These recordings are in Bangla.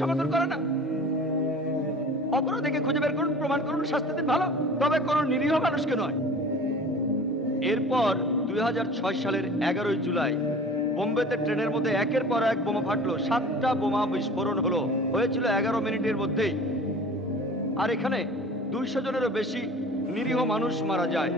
সমর্থন করে না। অপরাধীকে খুঁজে বের করুন, প্রমাণ করুন, শাস্তি দিন, ভালো, তবে কোন নিরীহ মানুষকে নয়। এরপর 2006 সালের 11 জুলাই বোম্বেতে ট্রেনের মধ্যে একের পর এক বোমা ফাটলো। 7টা বোমা বিস্ফোরণ হয়েছিল 11 মিনিটের মধ্যেই। আর এখানে 200 জনেরও বেশি নিরীহ মানুষ মারা যায়,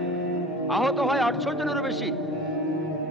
আহত হয় 800 জনেরও বেশি।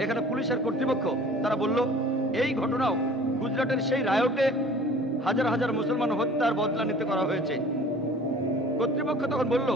এখানে পুলিশের কর্তৃপক্ষ তারা বলল এই ঘটনাও গুজরাটের সেই রায়টে হাজার হাজার মুসলমান হত্যার বদলা নিতে করা হয়েছে। কর্তৃপক্ষ তখন বলল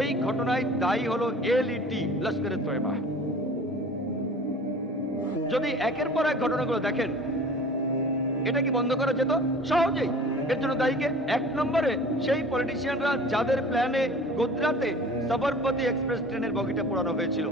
এই ঘটনায় দায়ী হলো এলইটি, লস্করে তয়বা। যদি একের পর এক ঘটনাগুলো দেখেন, এটা কি বন্ধ করা যেত? সহজেই। এর জন্য দায়ীকে 1 নম্বরে সেই পলিটিশিয়ানরা যাদের প্ল্যানে গুজরাটে সবরমতী এক্সপ্রেস ট্রেনের বগিটা পোড়ানো হয়েছিল,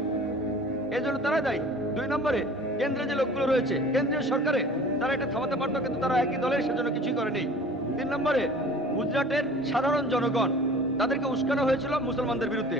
এর জন্য তারা দায়ী। 2 নম্বরে কেন্দ্রে যে লোকগুলো রয়েছে কেন্দ্রীয় সরকারে, তারা এটা থামাতে পারতো, কিন্তু তারা একই দলের, সেজন্য কিছুই করেনি। 3 নম্বরে গুজরাটের সাধারণ জনগণ, তাদেরকে উস্কানো হয়েছিল মুসলমানদের বিরুদ্ধে,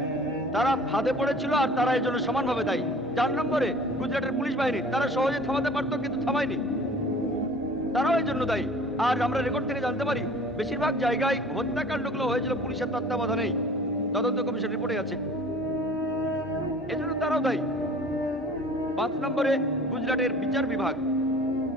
তারা ফাঁদে পড়েছিল আর তারা এর জন্য সমানভাবে দায়ী। 4 নম্বরে গুজরাটের পুলিশ বাহিনী, তারা সহজে থামাতে পারতো কিন্তু থামায়নি, তারাও এই জন্য দায়ী। আর আমরা রেকর্ড থেকে জানতে পারি বেশিরভাগ জায়গায় হত্যাকাণ্ডগুলো হয়েছিল পুলিশের তত্ত্বাবধানেই, তদন্ত কমিশন রিপোর্টে আছে, এজন্য তারাও দায়ী। 5 নম্বরে গুজরাটের বিচার বিভাগ,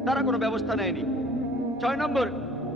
তারা কোনো ব্যবস্থা নেয়নি। 6 নম্বর,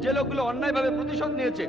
যে লোকগুলো অন্যায়ভাবে প্রতিশোধ নিয়েছে,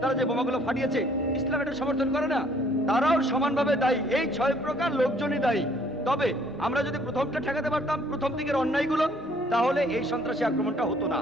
তারা যে বোমাগুলো ফাটিয়েছে, ইসলাম এটা সমর্থন করে না, তারাও সমানভাবে দায়ী। এই 6 প্রকার লোকজনই দায়ী। তবে আমরা যদি প্রথমটা ঠেকাতে পারতাম, প্রথম দিকের অন্যায়গুলো, তাহলে এই সন্ত্রাসী আক্রমণটা হতো না।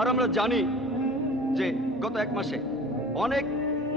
আর আমরা জানি যে গত 1 মাসে অনেক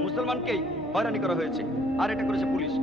মুসলমানকেই হয়রানি করা হয়েছে, আর এটা করেছে পুলিশ।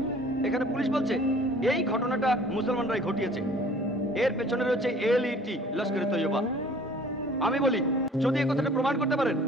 এখানে পুলিশ বলছে এই ঘটনাটা মুসলমানরাই ঘটিয়েছে, এর পেছনে রয়েছে এলইটি, লস্করে তৈয়বা। আমি বলি যদি এই কথাটা প্রমাণ করতে পারেন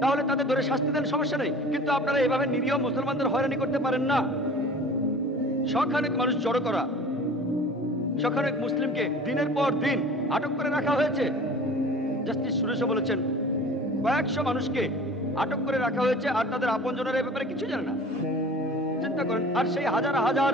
তাহলে তাদের ধরে শাস্তি দেন, সমস্যা নেই, কিন্তু আপনারা এভাবে নিরীহ মুসলমানদের হয়রানি করতে পারেন না। শখানেক মানুষ জড়ো করা, শখানেক মুসলিমকে দিনের পর দিন আটক করে রাখা হয়েছে। জাস্টিস সুরেশও বলেছেন কয়েকশো মানুষকে আটক করে রাখা হয়েছে আর তাদের আপনজনের এই ব্যাপারে কিছু জানে না। চিন্তা করেন, আর সেই হাজার হাজার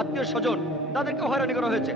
আত্মীয় স্বজন, তাদেরকে হয়রানি করা হয়েছে।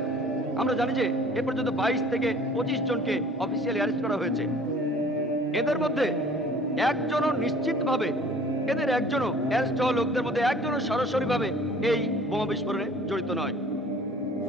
আমরা জানি যে এ পর্যন্ত 22 থেকে 25 জনকে অফিসিয়ালি অ্যারেস্ট করা হয়েছে। এদের মধ্যে একজনও নিশ্চিতভাবে, এদের একজনও অ্যারেস্ট হওয়া লোকদের মধ্যে একজনও সরাসরিভাবে এই বোমা বিস্ফোরণে জড়িত নয়।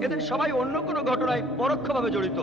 এদের সবাই অন্য কোনো ঘটনায় পরোক্ষভাবে জড়িত।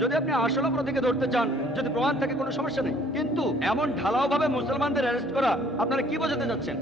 যদি আপনি আসল অপরাধীকে ধরতে চান, যদি প্রমাণ থাকে, কোনো সমস্যা নেই, কিন্তু এমন ঢালাওভাবে মুসলমানদের অ্যারেস্ট করা, আপনারা কি বোঝাতে যাচ্ছেন?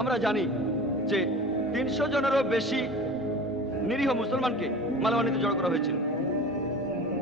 আমরা জানি যে 300 জনেরও বেশি নিরীহ মুসলমানকে মালওয়ানিতে জড়ো করা হয়েছিল।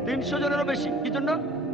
300 জনেরও বেশি। কি জন্য?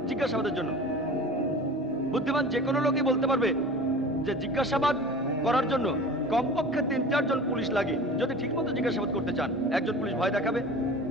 জিজ্ঞাসাবাদের জন্য। বুদ্ধিমান যে কোনো লোকই বলতে পারবে যে জিজ্ঞাসাবাদ করার জন্য কমপক্ষে 3-4 জন পুলিশ লাগে। যদি ঠিকমতো জিজ্ঞাসাবাদ করতে চান, একজন পুলিশ ভয় দেখাবে,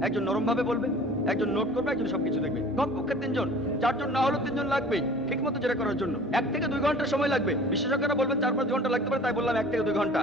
একজন নরম ভাবে বলবে, একজন নোট করবে, একজন সবকিছু দেখবে। কমপক্ষে 3 জন, 4 জন না হলেও 3 জন লাগবে ঠিকমতো জেরা করার জন্য। 1 থেকে 2 ঘন্টা সময় লাগবে। বিশেষজ্ঞরা বলবেন 4-5 ঘন্টা লাগতে পারে, তাই বললাম 1 থেকে 2 ঘন্টা।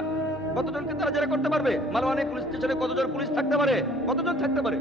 কতজনকে তারা জেরা করতে পারবে? মালওয়ানি পুলিশ স্টেশনে কতজন পুলিশ থাকতে পারে? কতজন থাকতে পারে?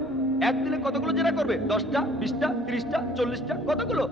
একদিনে কতগুলো জেরা করবে? 10টা, 20টা, 30টা, 40টা, কতগুলো?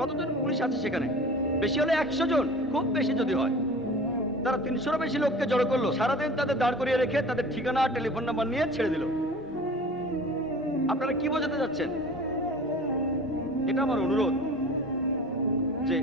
কতজন পুলিশ আছে সেখানে? বেশি হলে 100 জন, খুব বেশি যদি হয়। তারা 300-এরও বেশি লোককে জড়ো করলো, সারাদিন তাদের দাঁড় করিয়ে রেখে তাদের ঠিকানা, টেলিফোন নাম্বার নিয়ে ছেড়ে দিল। আপনারা কি বোঝাতে যাচ্ছেন? এটা আমার অনুরোধ যে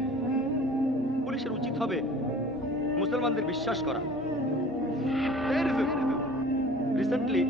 পুলিশের উচিত হবে মুসলমানদের বিশ্বাস করা। রিসেন্টলি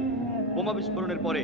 বোমা বিস্ফোরণের পরে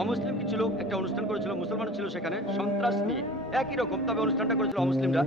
অমুসলিম কিছু লোক একটা অনুষ্ঠান করেছিল, মুসলমান ছিল সেখানে, সন্ত্রাস নিয়ে, একই রকম, তবে অনুষ্ঠানটা করেছিল অমুসলিমরা।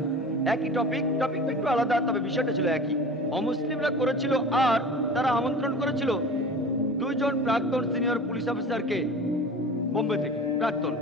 একই টপিকটা একটু আলাদা, তবে বিষয়টা ছিল একই। অমুসলিমরা করেছিল আর তারা আমন্ত্রণ করেছিল 2 জন প্রাক্তন সিনিয়র পুলিশ অফিসারকে বোম্বে থেকে। প্রাক্তন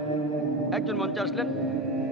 একজন মঞ্চে আসলেন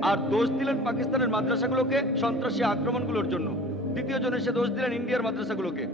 আর দোষ দিলেন পাকিস্তানের মাদ্রাসাগুলোকে সন্ত্রাসী আক্রমণগুলোর জন্য। দ্বিতীয় জন এসে দোষ দিলেন ইন্ডিয়ার মাদ্রাসাগুলোকে।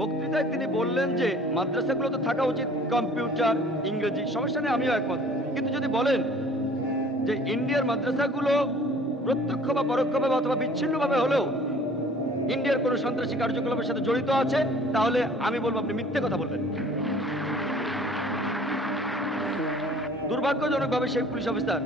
বক্তৃতায় তিনি বললেন যে মাদ্রাসাগুলো তো থাকা উচিত কম্পিউটার, ইংরেজি, সমস্যা নেই, আমিও একমত, কিন্তু যদি বলেন যে ইন্ডিয়ার মাদ্রাসাগুলো প্রত্যক্ষ বা পরোক্ষভাবে অথবা বিচ্ছিন্নভাবে হলেও ইন্ডিয়ার কোনো সন্ত্রাসী কার্যকলাপের সাথে জড়িত আছে, তাহলে আমি বলবো আপনি মিথ্যে কথা বলবেন। দুর্ভাগ্যজনকভাবে সেই পুলিশ অফিসার,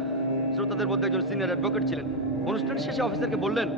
শ্রোতাদের মধ্যে একজন সিনিয়র অ্যাডভোকেট ছিলেন, অনুষ্ঠান শেষে অফিসারকে বললেন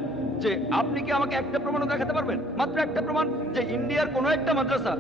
যে আপনি কি আমাকে একটা প্রমাণও দেখাতে পারবেন, মাত্র একটা প্রমাণ, যে ইন্ডিয়ার কোনো একটা মাদ্রাসা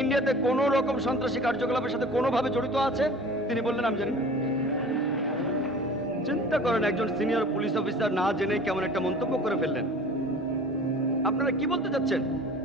ইন্ডিয়াতে কোনো রকম সন্ত্রাসী কার্যকলাপের সাথে কোনোভাবে জড়িত আছে? তিনি বললেন আমি জানি না। চিন্তা করেন, একজন সিনিয়র পুলিশ অফিসার না জেনে কেমন একটা মন্তব্য করে ফেললেন। আপনারা কি বলতে চাচ্ছেন?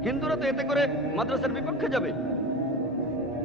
হিন্দুরা তো এতে করে মাদ্রাসার বিপক্ষে যাবে।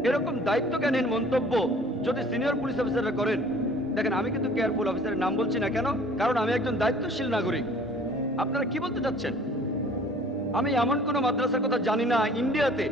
এরকম দায়িত্বজ্ঞানহীন মন্তব্য যদি সিনিয়র পুলিশ অফিসাররা করেন, দেখেন আমি কিন্তু কেয়ারফুল অফিসারের নাম বলছি না। কেন? কারণ আমি একজন দায়িত্বশীল নাগরিক। আপনারা কি বলতে চাচ্ছেন? আমি এমন কোনো মাদ্রাসার কথা জানি না ইন্ডিয়াতে।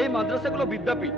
এই মাদ্রাসাগুলো বিদ্যাপীঠ,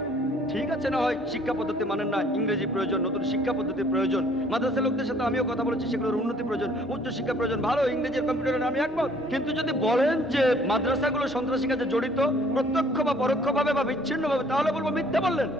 ঠিক আছে, না হয় শিক্ষা পদ্ধতি মানেন না, ইংরেজি প্রয়োজন, নতুন শিক্ষা পদ্ধতির প্রয়োজন। মাদ্রাসা লোকদের সাথে আমিও কথা বলেছি, সেগুলোর উন্নতি প্রয়োজন, উচ্চ শিক্ষা প্রয়োজন, ভালো ইংরেজি কম্পিউটারের আমি একমত। কিন্তু যদি বলেন যে মাদ্রাসাগুলো সন্ত্রাসী কাজে জড়িত প্রত্যক্ষ বা পরোক্ষভাবে বা বিচ্ছিন্নভাবে, তাহলে বলবো মিথ্যা বললেন।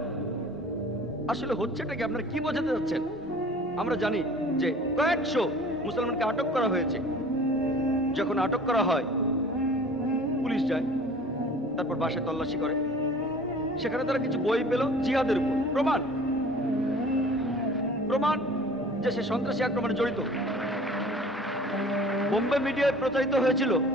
আসলে হচ্ছেটা কি, আপনারা কি বোঝাতে যাচ্ছেন? আমরা জানি যে কয়েকশো মুসলমানকে আটক করা হয়েছে। যখন আটক করা হয়, পুলিশ যায়, তারপর বাসায় তল্লাশি করে। সেখানে তারা কিছু বই পেল জিহাদের উপর, প্রমাণ যে সে সন্ত্রাসী আক্রমণে জড়িত। বোম্বে মিডিয়ায় প্রচারিত হয়েছিল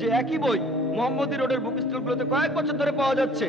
যে একই বই মোহাম্মদী রোডের বুক স্টলগুলোতে কয়েক বছর ধরে পাওয়া যাচ্ছে।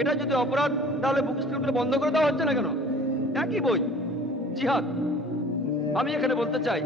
এটা যদি অপরাধ, তাহলে বুক স্টলগুলো বন্ধ করে দেওয়া হচ্ছে না কেন? একই বই, জিহাদ। আমি এখানে বলতে চাই,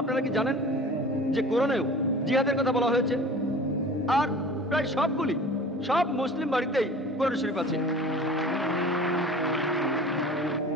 আপনারা কি জানেন যে কোরআনেও জিহাদের কথা বলা হয়েছে? আর প্রায় সব মুসলিম বাড়িতেই কোরআন শরীফ আছে।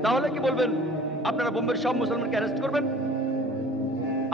তাহলে কি বলবেন আপনারা বোম্বের সব মুসলমানকে অ্যারেস্ট করবেন?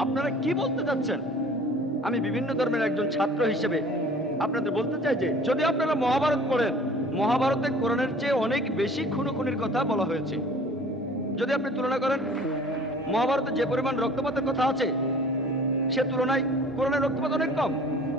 আপনারা কি বলতে চাচ্ছেন? আমি বিভিন্ন ধর্মের একজন ছাত্র হিসেবে আপনাদের বলতে চাই যে যদি আপনারা মহাভারত পড়েন, মহাভারতে কোরআনের চেয়ে অনেক বেশি খুনোখুনির কথা বলা হয়েছে। যদি আপনি তুলনা করেন মহাভারতে যে পরিমাণ রক্তপাতের কথা আছে, সে তুলনায় কোরআনের রক্তপাত অনেক কম।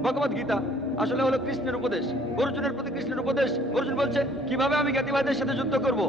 ভগবদ গীতা আসলে হলো কৃষ্ণের উপদেশ, অর্জুনের প্রতি কৃষ্ণের উপদেশ। অর্জুন বলছে কিভাবে আমি জ্ঞাতিবাদের সাথে যুদ্ধ করব।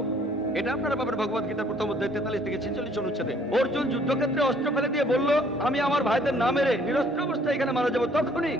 এটা আপনারা পাবেন ভগবদ গীতার প্রথম অধ্যায় 43 থেকে 46 অনুচ্ছেদে। অর্জুন যুদ্ধক্ষেত্রে অস্ত্র ফেলে দিয়ে বলল, আমি আমার ভাইদের না মেরে নিরস্ত্র অবস্থায় এখানে মারা যাব। তখনই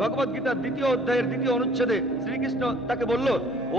ভগবদ গীতার 2য় অধ্যায়ের 2য় অনুচ্ছেদে শ্রীকৃষ্ণ তাকে বলল,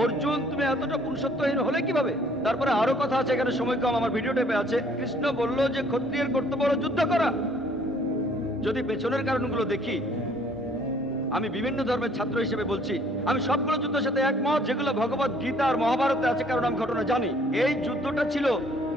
অর্জুন তুমি এতটা পুরুষত্বহীন হলে কিভাবে? তারপরে আরো কথা আছে, এখানে সময় কম, আমার ভিডিও টেপে আছে। কৃষ্ণ বলল যে ক্ষত্রিয়ের কর্তব্য হলো যুদ্ধ করা। যদি পেছনের কারণগুলো দেখি, আমি বিভিন্ন ধর্মের ছাত্র হিসেবে বলছি, আমি সবগুলো যুদ্ধের সাথে একমত যেগুলো ভগবদ গীতা আর মহাভারতে আছে, কারণ আমি ঘটনা জানি। এই যুদ্ধটা ছিল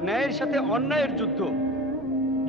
ন্যায়ের সাথে অন্যায়ের যুদ্ধ,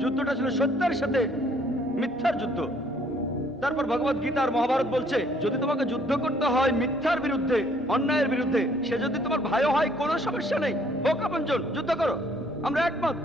যুদ্ধটা ছিল সত্যের সাথে মিথ্যার যুদ্ধ। তারপর ভগবদ গীতা আর মহাভারত বলছে যদি তোমাকে যুদ্ধ করতে হয় মিথ্যার বিরুদ্ধে, অন্যায়ের বিরুদ্ধে, সে যদি তোমার ভাইও হয় কোনো সমস্যা নেই, হোক আপনজন, যুদ্ধ করো। আমরা একমত।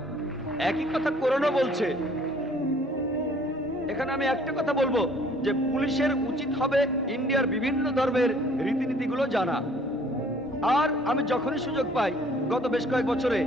একই কথা কোরআনও বলছে। এখানে আমি একটা কথা বলবো যে পুলিশের উচিত হবে ইন্ডিয়ার বিভিন্ন ধর্মের রীতিনীতিগুলো জানা। আর আমি যখনই সুযোগ পাই, গত বেশ কয়েক বছরে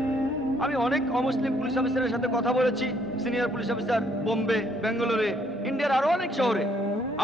আমি অনেক অমুসলিম পুলিশ অফিসারের সাথে কথা বলেছি। সিনিয়র পুলিশ অফিসার বোম্বে, বেঙ্গালুরে, ইন্ডিয়ার আরো অনেক শহরে।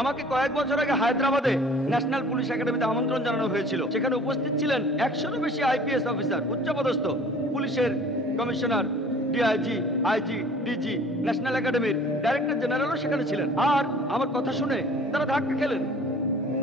আমাকে কয়েক বছর আগে হায়দ্রাবাদে ন্যাশনাল পুলিশ একাডেমিতে আমন্ত্রণ জানানো হয়েছিল। সেখানে উপস্থিত ছিলেন 100-এরও বেশি আইপিএস অফিসার, উচ্চপদস্থ পুলিশের commissioner, DIG, IG, DG, national একাডেমির ডাইরেক্টর জেনারেলও সেখানে ছিলেন। আর আমার কথা শুনে তারা ধাক্কা খেলেন।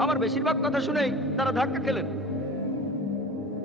আমার বেশিরভাগ কথা শুনেই তারা ধাক্কা খেলেন।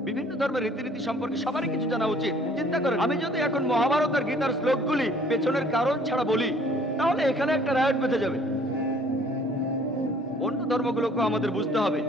বিভিন্ন ধর্মের রীতিনীতি সম্পর্কে সবারই কিছু জানা উচিত। চিন্তা করেন, আমি যদি এখন মহাভারত আর গীতার শ্লোকগুলি পেছনের কারণ ছাড়া বলি, তাহলে এখানে একটা রায়ট বেঁধে যাবে। অন্য ধর্মগুলোকে আমাদের বুঝতে হবে।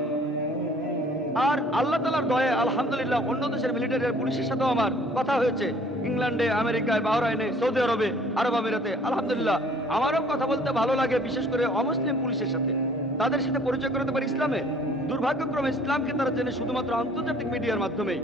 আর আল্লাহ তাআলার দয়ায় আলহামদুলিল্লাহ অন্য দেশের মিলিটারি আর পুলিশের সাথেও আমার কথা হয়েছে। ইংল্যান্ডে, আমেরিকায়, বাহরাইনে, সৌদি আরবে, আরব আমিরাতে, আলহামদুলিল্লাহ আমারও কথা বলতে ভালো লাগে, বিশেষ করে অমুসলিম পুলিশের সাথে। তাদের সাথে পরিচয় করাতে পারি ইসলামে। দুর্ভাগ্যক্রমে ইসলামকে তারা জেনে শুধুমাত্র আন্তর্জাতিক মিডিয়ার মাধ্যমেই।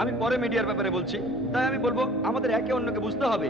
আমি পরে মিডিয়ার ব্যাপারে বলছি। তাই আমি বলবো আমাদের একে অন্যকে বুঝতে হবে।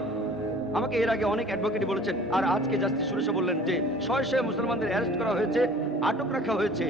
আমাকে এর আগে অনেক অ্যাডভোকেটই বলেছেন, আর আজকে জাস্টিস সুরেশও বললেন যে শয়ে মুসলমানদের অ্যারেস্ট করা হয়েছে, আটক রাখা হয়েছে,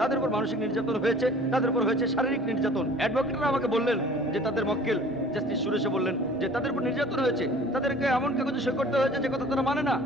তাদের উপর মানসিক নির্যাতন হয়েছে, তাদের উপর হয়েছে শারীরিক নির্যাতন। অ্যাডভোকেটরা আমাকে বললেন যে তাদের মক্কেল জাস্টিস সুরেশও বললেন যে তাদের উপর নির্যাতন হয়েছে, তাদেরকে এমন কাগজে সই করতে হয়েছে যে কথা তারা মানে না,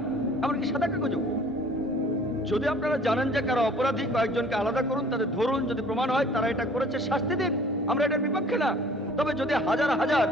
এমনকি সাদা কাগজও। যদি আপনারা জানেন যে কারা অপরাধী, কয়েকজনকে আলাদা করুন, তাদের ধরুন, যদি প্রমাণ হয় তারা এটা করেছে শাস্তি দিন। আমরা এটার বিপক্ষে না। তবে যদি হাজার হাজার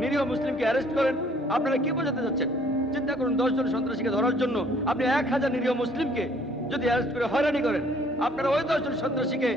নিরীহ মুসলিমকে অ্যারেস্ট করেন, আপনারা কি বোঝাতে যাচ্ছেন? চিন্তা করুন, 10 জন সন্ত্রাসীকে ধরার জন্য আপনি 1000 নিরীহ মুসলিমকে যদি অ্যারেস্ট করে হয়রানি করেন, আপনারা ওই 10 জন সন্ত্রাসীকে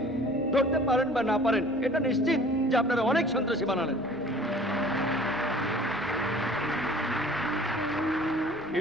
ধরতে পারেন বা না পারেন, এটা নিশ্চিত যে আপনারা অনেক সন্ত্রাসী বানালেন।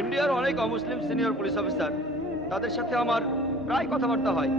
ইন্ডিয়ার অনেক অমুসলিম সিনিয়র পুলিশ অফিসার, তাদের সাথে আমার প্রায় কথাবার্তা হয়।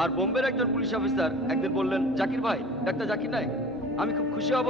আর বোম্বের একজন পুলিশ অফিসার একদিন বললেন, জাকির ভাই, ডাক্তার জাকির নায়েক, আমি খুব খুশি হব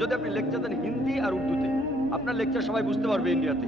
যদি আপনি লেকচার দেন হিন্দি আর উর্দুতে, আপনার লেকচার সবাই বুঝতে পারবে ইন্ডিয়াতে।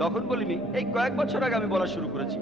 তখন বলিনি, এই কয়েক বছর আগে আমি বলা শুরু করেছি।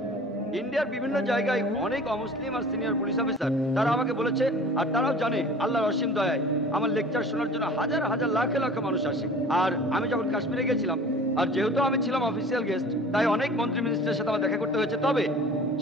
ইন্ডিয়ার বিভিন্ন জায়গায় অনেক অমুসলিম আর সিনিয়র পুলিশ অফিসার তারা আমাকে বলেছে, আর তারাও জানে আল্লাহর অসীম দয়ায় আমার লেকচার শোনার জন্য হাজার হাজার লাখে লাখে মানুষ আসে। আর আমি যখন কাশ্মীরে গেছিলাম, আর যেহেতু আমি ছিলাম অফিসিয়াল গেস্ট, তাই অনেক মন্ত্রী মিনিস্টারের সাথে আমার দেখা করতে হয়েছে। তবে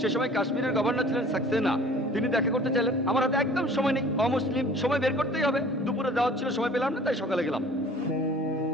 সে সময় কাশ্মীরের গভর্নর ছিলেন সাক্সেনা, তিনি দেখা করতে চাইলেন। আমার হাতে একদম সময় নেই, অমুসলিম, সময় বের করতেই হবে। দুপুরে দাওয়াত ছিল, সময় পেলাম না, তাই সকালে গেলাম।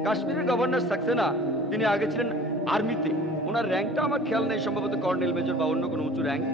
কাশ্মীরের গভর্নর সাক্সেনা, তিনি আগে ছিলেন আর্মিতে। ওনার র্যাঙ্কটা আমার খেয়াল নেই, সম্ভবত কর্নেল মেজর বা অন্য কোনো উঁচু র্যাঙ্ক।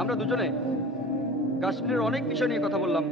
আমরা দুজনে কাশ্মীরের অনেক বিষয় নিয়ে কথা বললাম।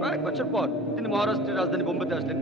কয়েক বছর পর তিনি মহারাষ্ট্রের রাজধানী বোম্বেতে আসলেন।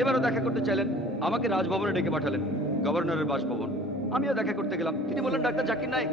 এবারও দেখা করতে চাইলেন, আমাকে রাজভবনে ডেকে পাঠালেন, গভর্নরের বাসভবন। আমিও দেখা করতে গেলাম। তিনি বললেন, ডাক্তার জাকির নায়েক,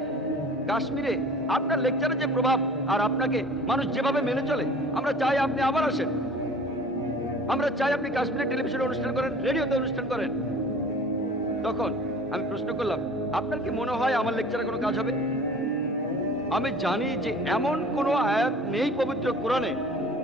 কাশ্মীরে আপনার লেকচারের যে প্রভাব আর আপনাকে মানুষ যেভাবে মেনে চলে, আমরা চাই আপনি আবার আসেন। আমরা চাই আপনি কাশ্মীরে টেলিভিশনে অনুষ্ঠান করেন, রেডিওতে অনুষ্ঠান করেন। তখন আমি প্রশ্ন করলাম, আপনার কি মনে হয় আমার লেকচারে কোনো কাজ হবে? আমি জানি যে এমন কোনো আয়াত নেই পবিত্র কোরআনে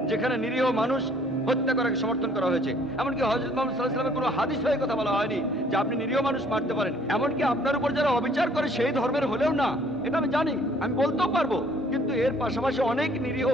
যেখানে নিরীহ মানুষ হত্যা করাকে সমর্থন করা হয়েছে। এমনকি হযরত মুহাম্মদ সাল্লাল্লাহু আলাইহি ওয়াসাল্লামের কোনো হাদিস হয়ে কথা বলা হয়নি যে আপনি নিরীহ মানুষ মারতে পারেন। এমনকি আপনার উপর যারা অবিচার করে সেই ধর্মের হলেও না, এটা আমি জানি, আমি বলতেও পারবো। কিন্তু এর পাশাপাশি অনেক নিরীহ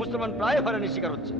মুসলমান প্রায় হয়রানির শিকার হচ্ছে।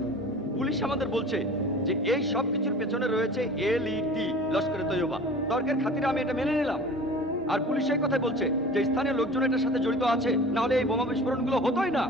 পুলিশ আমাদের বলছে যে এই সব কিছুর পেছনে রয়েছে LET, লস্করে তৈয়বা। তর্কের খাতিরে আমি এটা মেনে নিলাম। আর পুলিশ এই কথাই বলছে যে স্থানীয় লোকজন এটার সাথে জড়িত আছে, না হলে এই বোমা বিস্ফোরণগুলো হতোই না,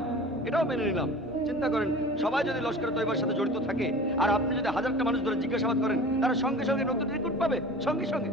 এটাও মেনে নিলাম। চিন্তা করেন, সবাই যদি লস্করে তৈয়বার সাথে জড়িত থাকে, আর আপনি যদি হাজারটা মানুষ ধরে জিজ্ঞাসাবাদ করেন, তারা সঙ্গে সঙ্গে নতুন রিক্রুট পাবে, সঙ্গে সঙ্গে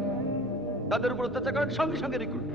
তাদের উপর অত্যাচার করেন, সঙ্গে সঙ্গে রিক্রুট।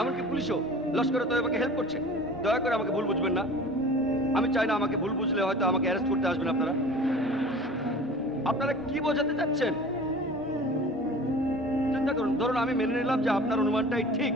এমনকি পুলিশও লস্করে তৈয়বাকে হেল্প করছে। দয়া করে আমাকে ভুল বুঝবেন না, আমি চাই না আমাকে ভুল বুঝলে হয়তো আমাকে অ্যারেস্ট করতে আসবেন আপনারা। আপনারা কি বোঝাতে চাচ্ছেন? চিন্তা করুন, ধরুন আমি মেনে নিলাম যে আপনার অনুমানটাই ঠিক,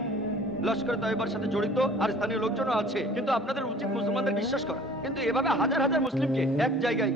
লস্কর তয়বার সাথে জড়িত আর স্থানীয় লোকজনও আছে, কিন্তু আপনাদের উচিত মুসলমানদের বিশ্বাস করা। কিন্তু এভাবে হাজার হাজার মুসলিমকে এক জায়গায়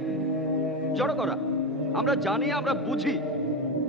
জড়ো করা, আমরা জানি, আমরা বুঝি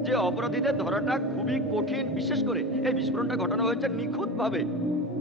যে অপরাধীদের ধরাটা খুবই কঠিন। বিশেষ করে এই বিস্ফোরণটা ঘটানো হয়েছে নিখুঁতভাবে,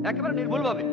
একেবারে নির্ভুলভাবে।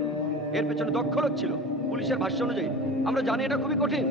এর পেছনে দক্ষ লোক ছিল। পুলিশের ভাষ্য অনুযায়ী আমরা জানি এটা খুবই কঠিন,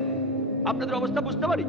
আপনাদের অবস্থা বুঝতে পারি,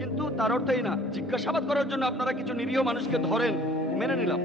কিন্তু তার অর্থ এই না জিজ্ঞাসাবাদ করার জন্য আপনারা কিছু নিরীহ মানুষকে ধরেন, মেনে নিলাম।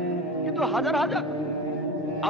কিন্তু হাজার হাজার,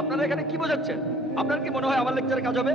আপনারা এখানে কি বোঝাচ্ছেন? আপনার কি মনে হয় আমার লেকচারে কাজ হবে?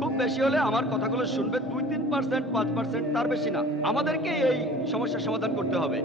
খুব বেশি হলে আমার কথাগুলো শুনবে 2-3%, 5%, তার বেশি না। আমাদেরকে এই সমস্যার সমাধান করতে হবে।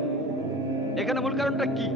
এখানে মূল কারণটা কি?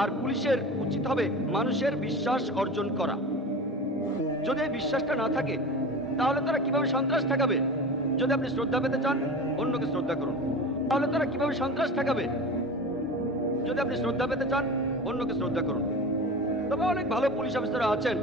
আর পুলিশের উচিত হবে মানুষের বিশ্বাস অর্জন করা। যদি এই বিশ্বাসটা না থাকে, তাহলে তারা কিভাবে সন্ত্রাস ঠেকাবে? যদি আপনি শ্রদ্ধা পেতে চান, অন্যকে শ্রদ্ধা করুন। তাহলে তারা কিভাবে সন্ত্রাস ঠেকাবে? যদি আপনি শ্রদ্ধা পেতে চান, অন্যকে শ্রদ্ধা করুন। তবে অনেক ভালো পুলিশ অফিসাররা আছেন,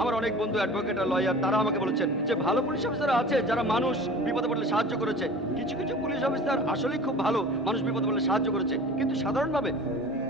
আমার অনেক বন্ধু অ্যাডভোকেট আর লয়ার, তারা আমাকে বলেছেন যে ভালো পুলিশ অফিসার আছে যারা মানুষ বিপদে পড়লে সাহায্য করেছে। কিছু কিছু পুলিশ অফিসার আসলেই খুব ভালো, মানুষ বিপদে পড়লে সাহায্য করেছে, কিন্তু সাধারণভাবে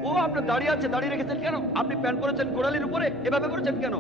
ও আপনার দাঁড়িয়ে আছে, দাঁড়িয়ে রেখেছেন কেন? আপনি প্যান্ট পরেছেন গোড়ালির উপরে, এভাবে করেছেন কেন?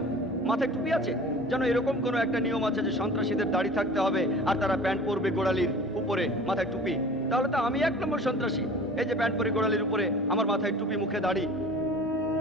মাথায় টুপি আছে, যেন এরকম কোনো একটা নিয়ম আছে যে সন্ত্রাসীদের দাড়ি থাকতে হবে আর তারা প্যান্ট পরবে গোড়ালির উপরে, মাথায় টুপি। তাহলে তো আমি 1 নম্বর সন্ত্রাসী। এই যে প্যান্ট পরে গোড়ালির উপরে, আমার মাথায় টুপি, মুখে দাড়ি।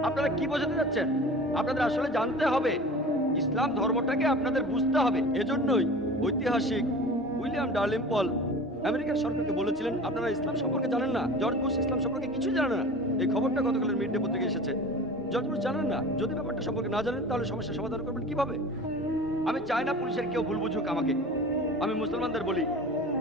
আপনারা কি বোঝাতে যাচ্ছেন? আপনাদের আসলে জানতে হবে, ইসলাম ধর্মটাকে আপনাদের বুঝতে হবে। এজন্যই ঐতিহাসিক উইলিয়াম ডারলিংপল আমেরিকান সরকারকে বলেছিলেন, আপনারা ইসলাম সম্পর্কে জানেন না। জর্জ বুশ ইসলাম সম্পর্কে কিছু জানে না। এই খবরটা গতকালের মিড ডে পত্রিকায় এসেছে। জর্জ বুশ জানেন না। যদি ব্যাপারটা সম্পর্কে না জানেন, তাহলে সমস্যার সমাধান করবেন কিভাবে? আমি চাই না পুলিশের কেউ ভুল বুঝুক আমাকে। আমি মুসলমানদের বলি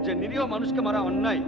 যে নিরীহ মানুষকে মারা অন্যায়।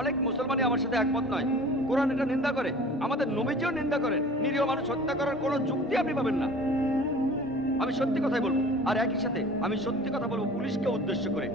অনেক মুসলমানই আমার সাথে একমত নয়। কোরআন এটা নিন্দা করে, আমাদের নবীজিও নিন্দা করেন। নিরীহ মানুষ হত্যা করার কোনো যুক্তি আপনি পাবেন না। আমি সত্যি কথাই বলবো, আর একই সাথে আমি সত্যি কথা বলবো পুলিশকে উদ্দেশ্য করে।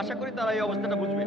আশা করি তারা এই অবস্থাটা বুঝবে।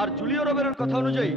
আর জুলিও রোবেরের কথা অনুযায়ী,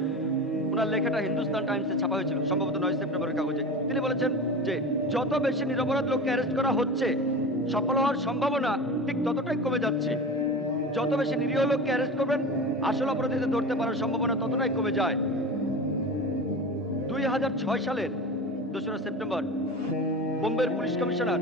ওনার লেখাটা হিন্দুস্তান টাইমসে ছাপা হয়েছিল, সম্ভবত 9 সেপ্টেম্বরের কাগজে। তিনি বলেছেন যে যত বেশি নিরপরাধ লোককে অ্যারেস্ট করা হচ্ছে, সফল হওয়ার সম্ভাবনা ঠিক ততটাই কমে যাচ্ছে। যত বেশি নিরীহ লোককে অ্যারেস্ট করবেন, আসল অপরাধীদের ধরতে পারার সম্ভাবনা ততটাই কমে যায়। 2006 সালের 2রা সেপ্টেম্বর বোম্বের পুলিশ কমিশনার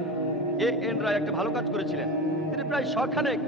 AN রায় একটা ভালো কাজ করেছিলেন। তিনি প্রায় 100 খানেক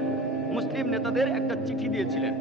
মুসলিম নেতাদের একটা চিঠি দিয়েছিলেন।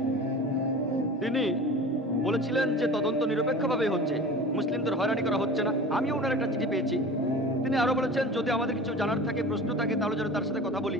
তিনি বলেছিলেন যে তদন্ত নিরপেক্ষভাবে হচ্ছে, মুসলিমদের হয়রানি করা হচ্ছে না। আমিও ওনার একটা চিঠি পেয়েছি। তিনি আরো বলেছেন যদি আমাদের কিছু জানার থাকে, প্রশ্ন থাকে, তাহলে যেন তার সাথে কথা বলি,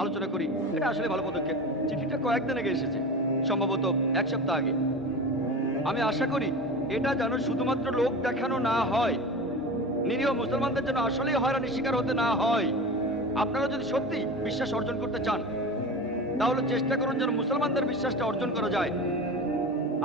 আলোচনা করি। এটা আসলে ভালো পদক্ষেপ। চিঠিটা কয়েকদিন আগে এসেছে। সম্ভবত 1 সপ্তাহ আগে। আমি আশা করি এটা যেন শুধুমাত্র লোক দেখানো না হয়, নিরীহ মুসলমানদের যেন আসলেই হয়রানির শিকার হতে না হয়। আপনারা যদি সত্যি বিশ্বাস অর্জন করতে চান তাহলে চেষ্টা করুন যেন মুসলমানদের বিশ্বাসটা অর্জন করা যায়।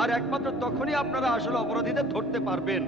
আর একমাত্র তখনই আপনারা আসলে অপরাধীদের ধরতে পারবেন।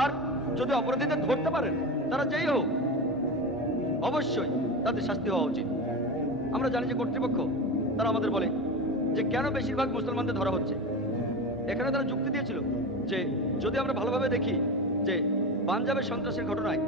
আর যদি অপরাধীদের ধরতে পারেন, তারা যেই হোক, অবশ্যই তাদের শাস্তি হওয়া উচিত। আমরা জানি যে কর্তৃপক্ষ তারা আমাদের বলে যে কেন বেশিরভাগ মুসলমানদের ধরা হচ্ছে। এখানে তারা যুক্তি দিয়েছিল যে যদি আমরা ভালোভাবে দেখি যে পাঞ্জাবের সন্ত্রাসের ঘটনায়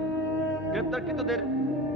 গ্রেপ্তারকৃতদের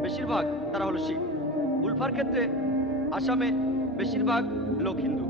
বেশিরভাগ তারা হলো শিখ। উলফার ক্ষেত্রে আসামে বেশিরভাগ লোক হিন্দু,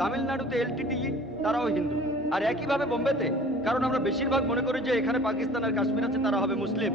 তামিলনাড়ুতে এলটিটি তারাও হিন্দু, আর একইভাবে বোম্বেতে, কারণ আমরা বেশিরভাগ মনে করি যে এখানে পাকিস্তান আর কাশ্মীর আছে, তারা হবে মুসলিম।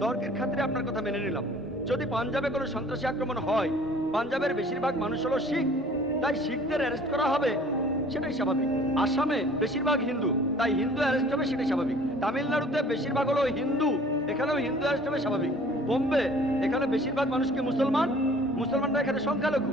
তর্কের খাতিরে আপনার কথা মেনে নিলাম, যদি পাঞ্জাবে কোনো সন্ত্রাসী আক্রমণ হয়, পাঞ্জাবের বেশিরভাগ মানুষ হলো শিখ, তাই শিখদের অ্যারেস্ট করা হবে, সেটাই স্বাভাবিক। আসামে বেশিরভাগ হিন্দু, তাই হিন্দু অ্যারেস্ট হবে, সেটাই স্বাভাবিক। তামিলনাড়ুতে বেশিরভাগ হলো হিন্দু, এখানেও হিন্দু অ্যারেস্ট হবে, স্বাভাবিক। বোম্বে, এখানে বেশিরভাগ মানুষকে মুসলমান, মুসলমানরা এখানে সংখ্যালঘু,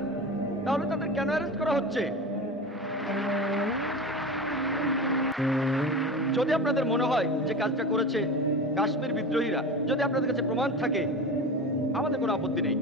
তাহলে তাদের কেন অ্যারেস্ট করা হচ্ছে? যদি আপনাদের মনে হয় যে কাজটা করেছে কাশ্মীর বিদ্রোহীরা, যদি আপনাদের কাছে প্রমাণ থাকে, আমাদের কোনো আপত্তি নেই।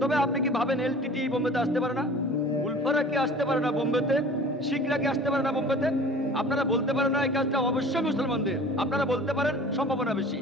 তবে আপনি কি ভাবেন এলটিটি বোম্বেতে আসতে পারে না? উলফারা কি আসতে পারে না বোম্বেতে? শিখরা কি আসতে পারে না বোম্বেতে? আপনারা বলতে পারেন না এই কাজটা অবশ্যই মুসলমানদের, আপনারা বলতে পারেন সম্ভাবনা বেশি।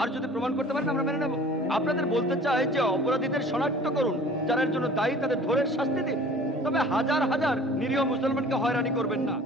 আর যদি প্রমাণ করতে পারেন আমরা মেনে নেব। আপনাদের বলতে চাই যে অপরাধীদের শনাক্ত করুন, যারা এর জন্য দায়ী তাদের ধরে শাস্তি দিন, তবে হাজার হাজার নিরীহ মুসলমানকে হয়রানি করবেন না।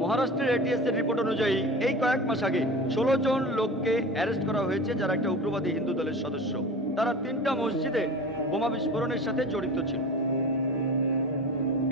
মহারাষ্ট্রের এটিএস এর রিপোর্ট অনুযায়ী এই কয়েক মাস আগে 16 জন লোককে অ্যারেস্ট করা হয়েছে যারা একটা উগ্রবাদী হিন্দু দলের সদস্য। তারা 3টা মসজিদে বোমা বিস্ফোরণের সাথে জড়িত ছিল।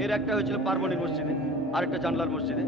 এর একটা হয়েছিল পার্বণীর মসজিদে, আরেকটা জানলার মসজিদে,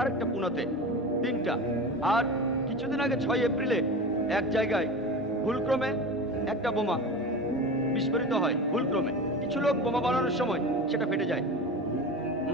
আরেকটা পুনাতে, 3টা। আর কিছুদিন আগে 6 এপ্রিলে এক জায়গায় ভুলক্রমে একটা বোমা বিস্ফোরিত হয়। ভুলক্রমে কিছু লোক বোমা বানানোর সময় সেটা ফেটে যায়,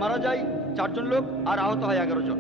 মারা যায় 4 জন লোক আর আহত হয় 11 জন।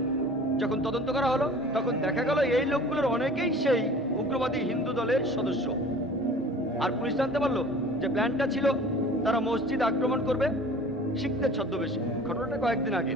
যখন তদন্ত করা হলো তখন দেখা গেল এই লোকগুলোর অনেকেই সেই উগ্রবাদী হিন্দু দলের সদস্য। আর পুলিশ জানতে পারলো যে প্ল্যানটা ছিল তারা মসজিদ আক্রমণ করবে শিখদের ছদ্মবেশে। ঘটনাটা কয়েকদিন আগে।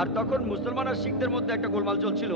আর তখন মুসলমান আর শিখদের মধ্যে একটা গোলমাল চলছিল।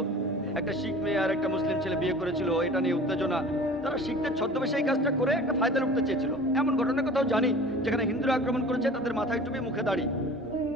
একটা শিখ মেয়ে আর একটা মুসলিম ছেলে বিয়ে করেছিল, এটা নিয়ে উত্তেজনা। তারা শিখদের ছদ্মবেশে এই কাজটা করে একটা ফায়দা লুটতে চেয়েছিল। এমন ঘটনার কথাও জানি যেখানে হিন্দুরা আক্রমণ করেছে, তাদের মাথায় টুপি মুখে দাড়ি।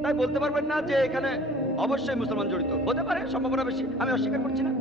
তাই বলতে পারবেন না যে এখানে অবশ্যই মুসলমান জড়িত। হতে পারে, সম্ভাবনা বেশি, আমি অস্বীকার করছি না।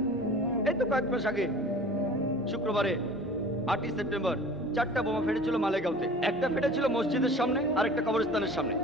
এই তো কয়েক মাস আগে শুক্রবারে 8ই সেপ্টেম্বর 4টা বোমা ফেটেছিল মালেগাঁওতে। একটা ফেটেছিল মসজিদের সামনে আর একটা কবরস্থানের সামনে।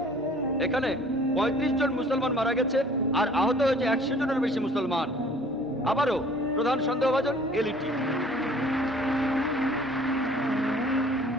এখানে 35 জন মুসলমান মারা গেছে আর আহত হয়েছে 100 জনের বেশি মুসলমান। আবারও প্রধান সন্দেহভাজন এলইটি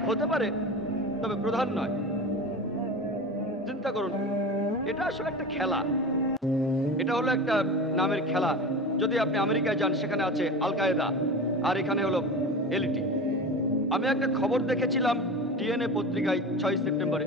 হতে পারে, তবে প্রধান নয়। চিন্তা করুন, এটা আসলে একটা খেলা, এটা হলো একটা নামের খেলা। যদি আপনি আমেরিকায় যান, সেখানে আছে আল কায়েদা আর এখানে হলো এলইটি। আমি একটা খবর দেখেছিলাম ডিএনএ পত্রিকায় 6 সেপ্টেম্বরে।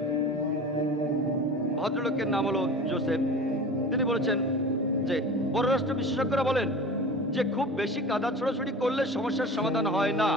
ভদ্রলোকের নাম হলো জোসেফ। তিনি বলেছেন যে পররাষ্ট্র বিশেষজ্ঞরা বলেন যে খুব বেশি কাদা ছোড়াছুড়ি করলে সমস্যার সমাধান হয় না,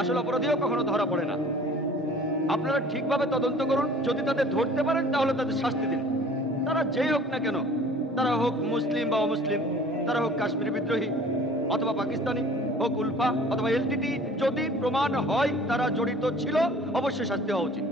আসল অপরাধীও কখনো ধরা পড়ে না। আপনারা ঠিকভাবে তদন্ত করুন, যদি তাদের ধরতে পারেন তাহলে তাদের শাস্তি দিন। তারা যেই হোক না কেন, তারা হোক মুসলিম বা অমুসলিম, তারা হোক কাশ্মীরি বিদ্রোহী অথবা পাকিস্তানি, হোক উলফা অথবা এলটিটি, যদি প্রমাণ হয় তারা জড়িত ছিল, অবশ্যই শাস্তি হওয়া উচিত।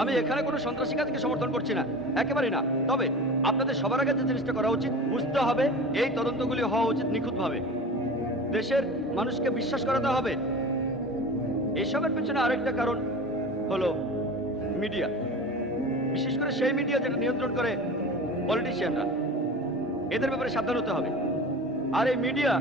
আমি এখানে কোনো সন্ত্রাসী কাজকে সমর্থন করছি না, একেবারেই না। তবে আপনাদের সবার আগে যে জিনিসটা করা উচিত, বুঝতে হবে এই তদন্তগুলি হওয়া উচিত নিখুঁতভাবে। দেশের মানুষকে বিশ্বাস করাতে হবে। এসবের পেছনে আরেকটা কারণ হলো মিডিয়া, বিশেষ করে সেই মিডিয়া যেটা নিয়ন্ত্রণ করে পলিটিশিয়ানরা। এদের ব্যাপারে সাবধান হতে হবে। আর এই মিডিয়া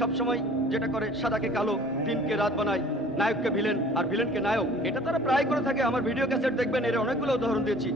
সবসময় যেটা করে, সাদাকে কালো, দিনকে রাত বানায়, নায়ককে ভিলেন আর ভিলেনকে নায়ক। এটা তারা প্রায় করে থাকে। আমার ভিডিও ক্যাসেট দেখবেন, এর অনেকগুলো উদাহরণ দিয়েছি।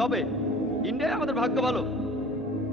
তবে ইন্ডিয়ায় আমাদের ভাগ্য ভালো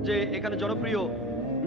যে এখানে জনপ্রিয়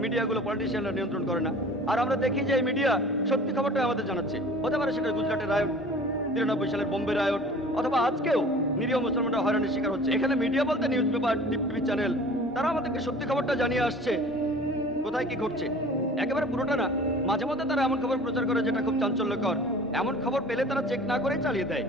মিডিয়াগুলো পলিটিশিয়ানরা নিয়ন্ত্রণ করে না। আর আমরা দেখি যে এই মিডিয়া সত্যি খবরটা আমাদের জানাচ্ছে। হতে পারে সেটা গুজরাটের রায়ট, 93 সালের বোম্বে রায়ট, অথবা আজকেও নিরীহ মুসলমানরা হয়রানির শিকার হচ্ছে। এখানে মিডিয়া বলতে নিউজ পেপার, টিভি চ্যানেল, তারা আমাদেরকে সত্যি খবরটা জানিয়ে আসছে কোথায় কি ঘটছে। একেবারে পুরোটা না, মাঝে মধ্যে তারা এমন খবর প্রচার করে যেটা খুব চাঞ্চল্যকর। এমন খবর পেলে তারা চেক না করে চালিয়ে দেয়।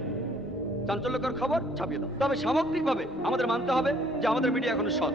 চাঞ্চল্যকর খবর ছাপিয়ে দাও। তবে সামগ্রিকভাবে আমাদের মানতে হবে যে আমাদের মিডিয়া এখনো সৎ।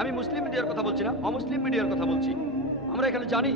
আমি মুসলিম মিডিয়ার কথা বলছি না, অমুসলিম মিডিয়ার কথা বলছি। আমরা এখানে জানি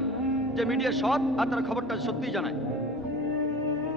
যে মিডিয়া সৎ আর তারা খবরটা সত্যিই জানায়।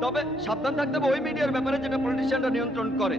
তবে সাবধান থাকতে হবে ওই মিডিয়ার ব্যাপারে যেটা পলিটিশিয়ানরা নিয়ন্ত্রণ করে।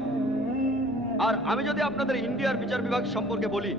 আর আমি যদি আপনাদের ইন্ডিয়ার বিচার বিভাগ সম্পর্কে বলি,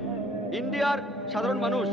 ইন্ডিয়ার সাধারণ মানুষ,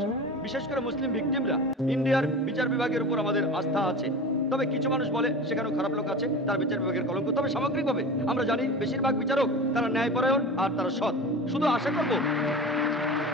বিশেষ করে মুসলিম ভিকটিমরা, ইন্ডিয়ার বিচার বিভাগের উপর আমাদের আস্থা আছে। তবে কিছু মানুষ বলে সেখানেও খারাপ লোক আছে, তার বিচার বিভাগের কলঙ্ক। তবে সামগ্রিকভাবে আমরা জানি বেশিরভাগ বিচারক তারা ন্যায়পরায়ণ আর তারা সৎ। শুধু আশা করব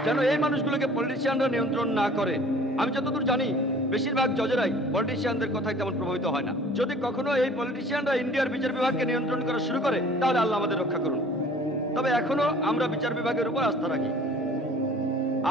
যেন এই মানুষগুলোকে পলিটিশিয়ানরা নিয়ন্ত্রণ না করে। আমি যতদূর জানি বেশিরভাগ জজেরাই পলিটিশিয়ানদের কথায় তেমন প্রভাবিত হয় না। যদি কখনো এই পলিটিশিয়ানরা ইন্ডিয়ার বিচার বিভাগকে নিয়ন্ত্রণ করা শুরু করে তাহলে আল্লাহ আমাদের রক্ষা করুন। তবে এখনো আমরা বিচার বিভাগের উপর আস্থা রাখি।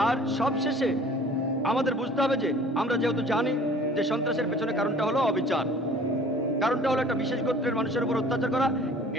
আর সবশেষে আমাদের বুঝতে হবে যে আমরা যেহেতু জানি যে সন্ত্রাসের পেছনে কারণটা হলো অবিচার, কারণটা হলো একটা বিশেষ গোত্রের মানুষের উপর অত্যাচার করা।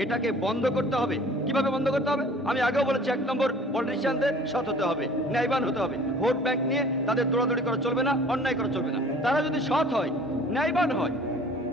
এটাকে বন্ধ করতে হবে। কিভাবে বন্ধ করতে হবে? আমি আগেও বলেছি, 1 নম্বর পলিটিশিয়ানদের সৎ হতে হবে, ন্যায়বান হতে হবে। ভোট ব্যাংক নিয়ে তাদের দৌড়াদৌড়ি করা চলবে না, অন্যায় করা চলবে না। তারা যদি সৎ হয়, ন্যায়বান হয়,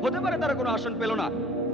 হতে পারে তারা কোনো আসন পেল না,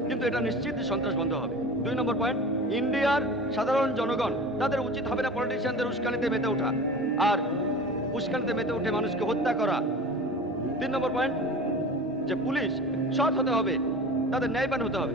কিন্তু এটা নিশ্চিত যে সন্ত্রাস বন্ধ হবে। 2 নম্বর পয়েন্ট, ইন্ডিয়ার সাধারণ জনগণ তাদের উচিত হবে না পলিটিশিয়ানদের উস্কানিতে মেতে ওঠা আর উস্কানিতে মেতে উঠে মানুষকে হত্যা করা। 3 নম্বর পয়েন্ট, যে পুলিশ সৎ হতে হবে, তাদের ন্যায়বান হতে হবে।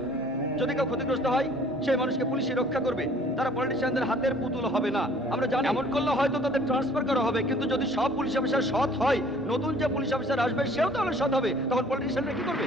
যদি কেউ ক্ষতিগ্রস্ত হয় সেই মানুষকে পুলিশই রক্ষা করবে, তারা পলিটিশিয়ানদের হাতের পুতুল হবে না। আমরা জানি এমন করলে হয়তো তাদের ট্রান্সফার করা হবে, কিন্তু যদি সব পুলিশ অফিসার সৎ হয়, নতুন যে পুলিশ অফিসার আসবে সেও তাহলে সৎ হবে, তখন পলিটিশিয়ানরা কি করবে?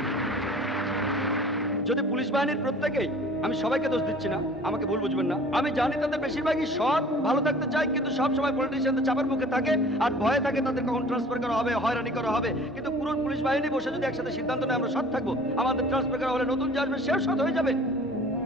যদি পুলিশ বাহিনীর প্রত্যেকেই, আমি সবাইকে দোষ দিচ্ছি না, আমাকে ভুল বুঝবেন না, আমি জানি তাদের বেশিরভাগই সৎ, ভালো থাকতে চায়, কিন্তু সব সময় পলিটিশিয়ানদের চাপের মুখে থাকে আর ভয়ে থাকে তাদের কখন ট্রান্সফার করা হবে, হয়রানি করা হবে। কিন্তু পুরো পুলিশ বাহিনী বসে যদি একসাথে সিদ্ধান্ত নেয় আমরা সৎ থাকবো, আমাদের ট্রান্সফার করা হলে নতুন যে আসবে সেও সৎ হয়ে যাবে।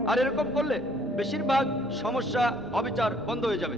আর এরকম করলে বেশিরভাগ সমস্যা, অবিচার বন্ধ হয়ে যাবে।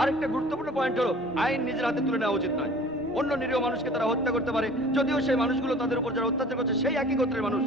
আরেকটা গুরুত্বপূর্ণ পয়েন্ট হলো, আইন নিজের হাতে তুলে নেওয়া উচিত নয়। অন্য নিরীহ মানুষকে তারা হত্যা করতে পারে, যদিও সেই মানুষগুলো তাদের উপর যারা অত্যাচার করছে সেই একই গোত্রের মানুষ।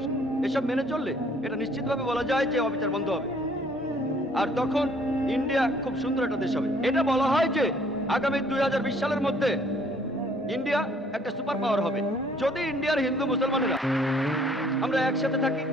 এসব মেনে চললে এটা নিশ্চিতভাবে বলা যায় যে অবিচার বন্ধ হবে। আর তখন ইন্ডিয়া খুব সুন্দর একটা দেশ হবে। এটা বলা হয় যে আগামী 2020 সালের মধ্যে ইন্ডিয়া একটা সুপার পাওয়ার হবে, যদি ইন্ডিয়ার হিন্দু মুসলমানেরা আমরা একসাথে থাকি,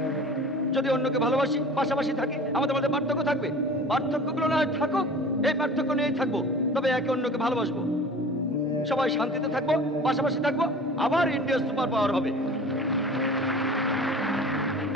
যদি অন্যকে ভালোবাসি, পাশাপাশি থাকি। আমাদের মধ্যে পার্থক্য থাকবে, পার্থক্যগুলো না হয় থাকুক, এই পার্থক্য নিয়েই থাকবো, তবে একে অন্যকে ভালোবাসবো, সবাই শান্তিতে থাকবো, পাশাপাশি থাকবো, আবার ইন্ডিয়া সুপার পাওয়ার হবে।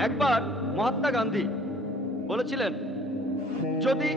একবার মহাত্মা গান্ধী বলেছিলেন, যদি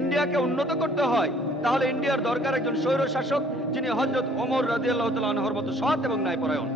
ইন্ডিয়াকে উন্নত করতে হয় তাহলে ইন্ডিয়ার দরকার একজন স্বৈর শাসক যিনি হযরত ওমর রাদিয়াল্লাহু তাআলা আনহুর মতো সৎ এবং ন্যায়পরায়ণ।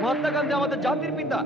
মহাত্মা গান্ধী আমাদের জাতির পিতা,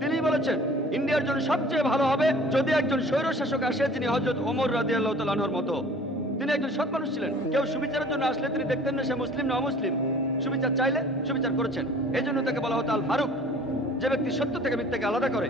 তিনি বলেছেন ইন্ডিয়ার জন্য সবচেয়ে ভালো হবে যদি একজন স্বৈর শাসক আসে যিনি হযরত ওমর রাদিয়াল্লাহু তাআলা আনহুর মতো। তিনি একজন সৎ মানুষ ছিলেন। কেউ সুবিচারের জন্য আসলে তিনি দেখতেন না সে মুসলিম না অমুসলিম, সুবিচার চাইলে সুবিচার করেছেন। এই জন্য তাকে বলা হতো আল ফারুক, যে ব্যক্তি সত্য থেকে মিথ্যাকে আলাদা করে।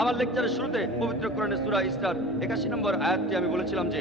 আমার লেকচারের শুরুতে পবিত্র কোরআনের সূরা ইসরার 81 নম্বর আয়াতটি আমি বলেছিলাম যে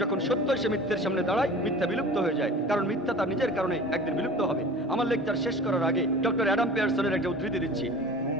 যখন সত্য এসে মিথ্যের সামনে দাঁড়ায়, মিথ্যা বিলুপ্ত হয়ে যায়, কারণ মিথ্যা তার নিজের কারণে একদিন বিলুপ্ত হবে। আমার লেকচার শেষ করার আগে ডক্টর অ্যাডাম পিয়ারসনের একটা উদ্ধৃতি দিচ্ছি।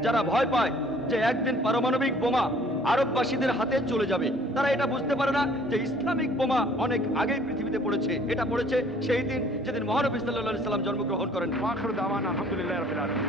যারা ভয় পায় যে একদিন পারমাণবিক বোমা আরববাসীদের হাতে চলে যাবে, তারা এটা বুঝতে পারে না যে ইসলামিক বোমা অনেক আগেই পৃথিবীতে পড়েছে। এটা পড়েছে সেই দিন যেদিন মহানবী সাল্লাল্লাহু আলাইহি সাল্লাম জন্মগ্রহণ করেন। আখিরু দাওয়ানা আলহামদুলিল্লাহি রাব্বিল আলামিন।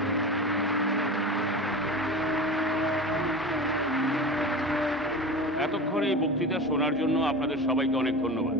এতক্ষণ এই বক্তৃতা শোনার জন্য আপনাদের সবাইকে অনেক ধন্যবাদ।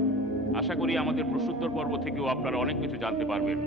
আশা করি আমাদের প্রশ্নোত্তর পর্ব থেকেও আপনারা অনেক কিছু জানতে পারবেন।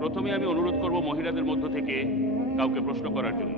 প্রথমে আমি অনুরোধ করব মহিলাদের মধ্য থেকে কাউকে প্রশ্ন করার জন্য।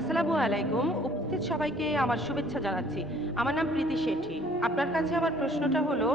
আসসালামু আলাইকুম। উপস্থিত সবাইকে আমার শুভেচ্ছা জানাচ্ছি। আমার নাম প্রীতি শেঠি। আপনার কাছে আমার প্রশ্নটা হলো,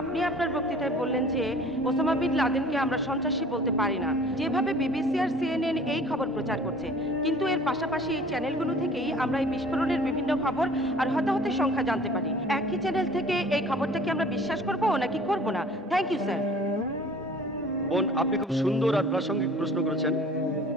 আপনি আপনার বক্তৃতায় বললেন যে ওসামা বিন লাদেনকে আমরা সন্ত্রাসী বলতে পারি না, যেভাবে বিবিসি আর সিএনএন এই খবর প্রচার করছে, কিন্তু এর পাশাপাশি এই চ্যানেলগুলো থেকেই আমরা এই বিস্ফোরণের বিভিন্ন খবর আর হতাহতের সংখ্যা জানতে পারি। একই চ্যানেল থেকে এই খবরটা কি আমরা বিশ্বাস করব নাকি করব না? Thank you sir. বোন, আপনি খুব সুন্দর আর প্রাসঙ্গিক প্রশ্ন করেছেন।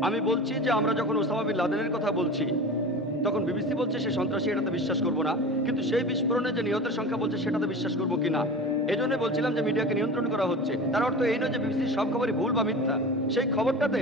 আমি বলছি যে আমরা যখন ওসামা বিন লাদেনের কথা বলছি তখন বিবিসি বলছে সে সন্ত্রাসী, এটাতে বিশ্বাস করব না, কিন্তু সেই বিস্ফোরণে যে নিহতের সংখ্যা বলছে সেটাতে বিশ্বাস করবো কিনা। এই জন্য বলছিলাম যে মিডিয়াকে নিয়ন্ত্রণ করা হচ্ছে। তার অর্থ এই নয় যে বিবিসির সব খবরই ভুল বা মিথ্যা। সেই খবরটাতে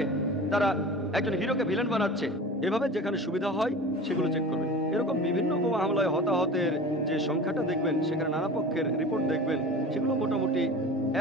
তারা একজন হিরোকে ভিলেন বানাচ্ছে। এভাবে যেখানে সুবিধা হয় সেগুলো চেক করবেন। এরকম বিভিন্ন বোমা হামলায় হতাহতের যে সংখ্যাটা দেখবেন, সেখানে নানা পক্ষের রিপোর্ট দেখবেন, সেগুলো মোটামুটি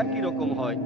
একই রকম হয়।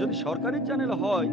যদি সরকারি চ্যানেল হয়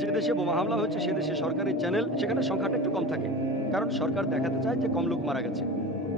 যে দেশে বোমা হামলা হয়েছে সে দেশে সরকারি চ্যানেল সেখানে সংখ্যাটা একটু কম থাকে, কারণ সরকার দেখাতে চায় যে কম লোক মারা গেছে।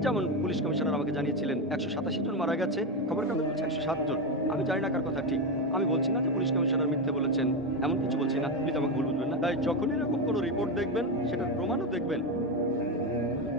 যেমন পুলিশ কমিশনার আমাকে জানিয়েছিলেন 187 জন মারা গেছে, খবর কাগজ বলছে 107 জন। আমি জানি না কার কথা ঠিক, আমি বলছি না যে পুলিশ কমিশনার মিথ্যে বলেছেন, এমন কিছু বলছি না, প্লিজ আমাকে ভুল বুঝবেন না। তাই যখনই এরকম কোনো রিপোর্ট দেখবেন সেটার প্রমাণও দেখবেন।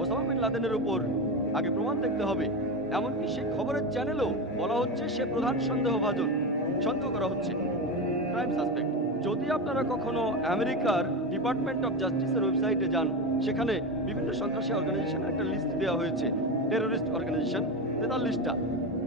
ওসামা বিন লাদেনের উপর আগে প্রমাণ দেখতে হবে। এমনকি সেই খবরের চ্যানেলও বলা হচ্ছে সে প্রধান সন্দেহভাজন, সন্দেহ করা হচ্ছে, ক্রাইম সাসপেক্ট। যদি আপনারা কখনো আমেরিকার ডিপার্টমেন্ট অফ জাস্টিসের ওয়েবসাইটে যান, সেখানে বিভিন্ন সন্ত্রাসী অর্গানাইজেশনের একটা লিস্ট দেওয়া হয়েছে, টেরোরিস্ট অর্গানাইজেশন 43টা,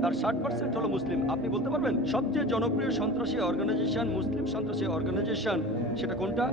তার 60% হলো মুসলিম। আপনি বলতে পারবেন সবচেয়ে জনপ্রিয় সন্ত্রাসী অর্গানাইজেশন, মুসলিম সন্ত্রাসী অর্গানাইজেশন সেটা কোনটা?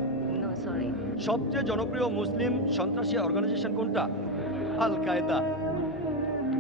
No sorry. সবচেয়ে জনপ্রিয় মুসলিম সন্ত্রাসী অর্গানাইজেশন কোনটা? আল কায়দা।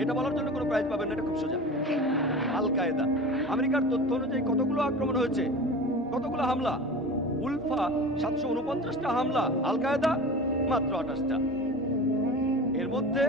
এটা বলার জন্য কোনো প্রাইজ পাবেন না, এটা খুব সোজা। আল কায়দা। আমেরিকার তথ্য অনুযায়ী কতগুলো আক্রমণ হয়েছে, কতগুলো হামলা? উলফা 749টা হামলা, আল কায়দা মাত্র 28টা। এর মধ্যে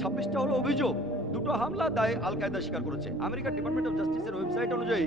26টা হলো অভিযোগ, 2টো হামলা দায় আল কায়দা স্বীকার করেছে। আমেরিকার ডিপার্টমেন্ট অফ জাস্টিসের ওয়েবসাইট অনুযায়ী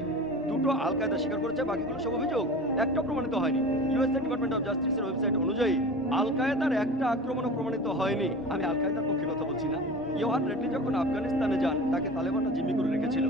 2টো আল কায়দা স্বীকার করেছে, বাকিগুলো সব অভিযোগ, একটা প্রমাণিত হয়নি। ইউএসএ ডিপার্টমেন্ট অফ জাস্টিসের ওয়েবসাইট অনুযায়ী আল কায়দার একটা আক্রমণও প্রমাণিত হয়নি। আমি আল কায়দার পক্ষে কথা বলছি না। ইয়োহান রেডলি যখন আফগানিস্তানে যান তাকে তালেবানরা জিম্মি করে রেখেছিল,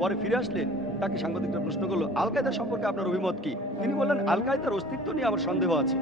পরে ফিরে আসলে তাকে সাংবাদিকরা প্রশ্ন করলো আল কায়দা সম্পর্কে আপনার অভিমত কি? তিনি বললেন আল কায়দার অস্তিত্ব নিয়ে আমার সন্দেহ আছে।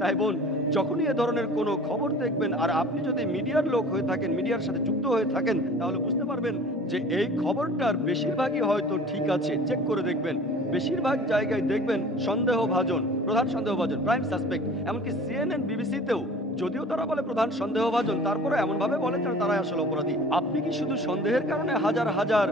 তাই বোন, যখনই এ ধরনের কোনো খবর দেখবেন আর আপনি যদি মিডিয়ার লোক হয়ে থাকেন, মিডিয়ার সাথে যুক্ত হয়ে থাকেন, তাহলে বুঝতে পারবেন যে এই খবরটার বেশিরভাগই হয়তো ঠিক আছে। চেক করে দেখবেন, বেশিরভাগ জায়গায় দেখবেন সন্দেহভাজন, প্রধান সন্দেহভাজন, প্রাইম সাসপেক্ট। এমনকি সিএনএন, বিবিসিতেও যদিও তারা বলে প্রধান সন্দেহভাজন, তারপরে এমনভাবে বলে যেন তারাই আসলে অপরাধী। আপনি কি শুধু সন্দেহের কারণে হাজার হাজার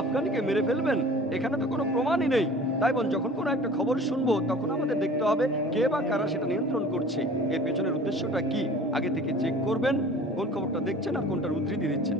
আফগানিকে মেরে ফেলবেন? এখানে তো কোনো প্রমাণই নেই। তাই বোন, যখন কোনো একটা খবর শুনবো তখন আমাদের দেখতে হবে কে বা কারা সেটা নিয়ন্ত্রণ করছে, এর পেছনের উদ্দেশ্যটা কি, আগে থেকে চেক করবেন কোন খবরটা দেখছেন আর কোনটার উদ্ধৃতি দিচ্ছেন।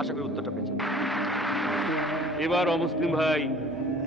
আশা করি উত্তরটা পেয়েছেন। এবার অমুসলিম ভাই।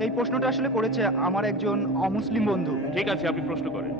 এই প্রশ্নটা আসলে করেছে আমার একজন অমুসলিম বন্ধু। ঠিক আছে, আপনি প্রশ্ন করেন।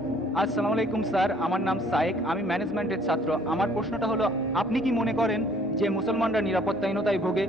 আসসালামু আলাইকুম স্যার, আমার নাম সায়েক, আমি ম্যানেজমেন্টের ছাত্র। আমার প্রশ্নটা হলো, আপনি কি মনে করেন যে মুসলমানরা নিরাপত্তাহীনতায় ভোগে?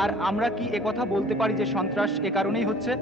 আর আমরা কি একথা বলতে পারি যে সন্ত্রাস এ কারণেই হচ্ছে?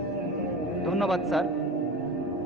ধন্যবাদ স্যার।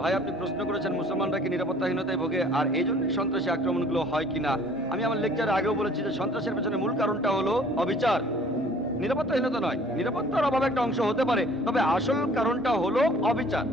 ভাই, আপনি প্রশ্ন করেছেন মুসলমানরা কি নিরাপত্তাহীনতায় ভোগে আর এই জন্য সন্ত্রাসী আক্রমণগুলো হয় কিনা। আমি আমার লেকচারে আগেও বলেছি যে সন্ত্রাসের পেছনে মূল কারণটা হলো অবিচার, নিরাপত্তাহীনতা নয়। নিরাপত্তার অভাবে একটা অংশ হতে পারে, তবে আসল কারণটা হলো অবিচার।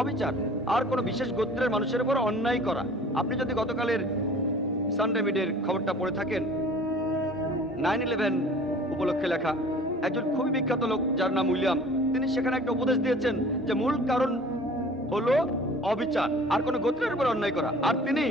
অবিচার আর কোনো বিশেষ গোত্রের মানুষের উপর অন্যায় করা। আপনি যদি গতকালের সানডে মিডের খবরটা পড়ে থাকেন, 9/11 উপলক্ষে লেখা, একজন খুবই বিখ্যাত লোক যার নাম উইলিয়াম, তিনি সেখানে একটা উপদেশ দিয়েছেন যে মূল কারণ হলো অবিচার আর কোনো গোত্রের উপর অন্যায় করা। আর তিনি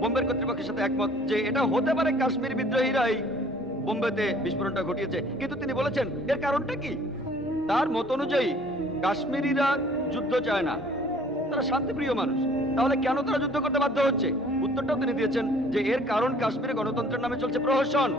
বোম্বের কর্তৃপক্ষের সাথে একমত যে এটা হতে পারে কাশ্মীর বিদ্রোহীরাই বোম্বেতে বিস্ফোরণটা ঘটিয়েছে, কিন্তু তিনি বলেছেন এর কারণটা কি। তার মত অনুযায়ী কাশ্মীরিরা যুদ্ধ চায় না, তারা শান্তিপ্রিয় মানুষ, তাহলে কেন তারা যুদ্ধ করতে বাধ্য হচ্ছে? উত্তরটাও তিনি দিয়েছেন যে এর কারণ কাশ্মীরে গণতন্ত্রের নামে চলছে প্রহসন।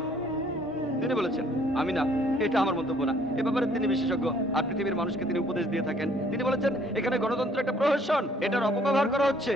তিনি বলেছেন, আমি না, এটা আমার মন্তব্য না, এ ব্যাপারে তিনি বিশেষজ্ঞ আর পৃথিবীর মানুষকে তিনি উপদেশ দিয়ে থাকেন। তিনি বলেছেন এখানে গণতন্ত্র একটা প্রহসন, এটার অপব্যবহার করা হচ্ছে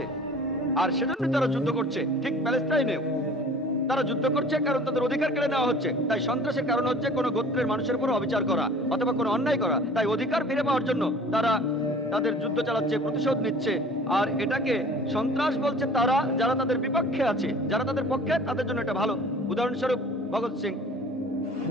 আর সেজন্য তারা যুদ্ধ করছে। ঠিক প্যালেস্টাইনেও তারা যুদ্ধ করছে কারণ তাদের অধিকার কেড়ে নেওয়া হচ্ছে। তাই সন্ত্রাসের কারণ হচ্ছে কোনো গোত্রের মানুষের উপর অবিচার করা অথবা কোনো অন্যায় করা। তাই অধিকার ফিরে পাওয়ার জন্য তারা তাদের যুদ্ধ চালাচ্ছে, প্রতিশোধ নিচ্ছে। আর এটাকে সন্ত্রাস বলছে তারা যারা তাদের বিপক্ষে আছে, যারা তাদের পক্ষে তাদের জন্য এটা ভালো। উদাহরণস্বরূপ ভগৎ সিং,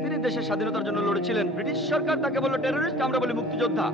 তিনি দেশের স্বাধীনতার জন্য লড়েছিলেন, ব্রিটিশ সরকার তাকে বলল টেররিস্ট, আমরা বলি মুক্তিযোদ্ধা।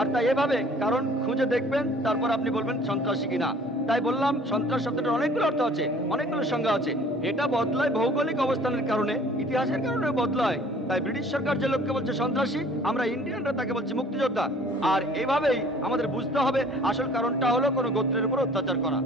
আর তাই এভাবে কারণ খুঁজে দেখবেন, তারপর আপনি বলবেন সন্ত্রাসী কিনা। তাই বললাম সন্ত্রাস শব্দটার অনেকগুলো অর্থ আছে, অনেকগুলো সংজ্ঞা আছে। এটা বদলায় ভৌগোলিক অবস্থানের কারণে, ইতিহাসের কারণে বদলায়। তাই ব্রিটিশ সরকার যে লোককে বলছে সন্ত্রাসী, আমরা ইন্ডিয়ানরা তাকে বলছি মুক্তিযোদ্ধা। আর এভাবেই আমাদের বুঝতে হবে আসল কারণটা হলো কোনো গোত্রের উপর অত্যাচার করা।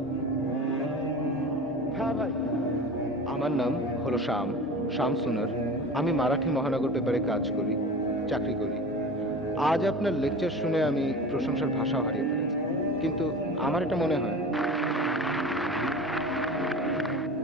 হ্যাঁ ভাই, আমার নাম হলো শাম সুনার। আমি মারাঠি মহানগর পেপারে কাজ করি, চাকরি করি। আজ আপনার লেকচার শুনে আমি প্রশংসার ভাষা হারিয়ে ফেলেছি, কিন্তু আমার এটা মনে হয়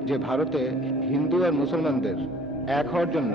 যে ভারতে হিন্দু আর মুসলমানদের এক হওয়ার জন্য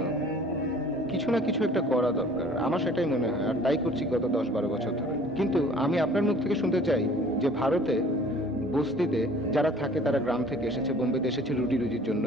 কিছু না কিছু একটা করা দরকার। আমার সেটাই মনে হয়, আর তাই করছি গত 10-12 বছর ধরে। কিন্তু আমি আপনার মুখ থেকে শুনতে চাই যে ভারতে বস্তিতে যারা থাকে তারা গ্রাম থেকে এসেছে, বোম্বেতে এসেছে রুটি রুজির জন্য।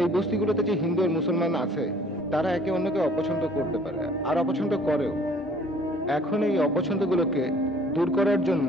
এই বস্তিগুলোতে যে হিন্দু আর মুসলমান আছে তারা একে অন্যকে অপছন্দ করতে পারে আর অপছন্দ করেও। এখন এই অপছন্দগুলোকে দূর করার জন্য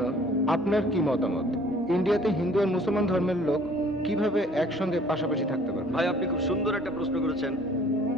আপনার কি মতামত? ইন্ডিয়াতে হিন্দু আর মুসলমান ধর্মের লোক কিভাবে একসঙ্গে পাশাপাশি থাকতে পারবে? ভাই, আপনি খুব সুন্দর একটা প্রশ্ন করেছেন।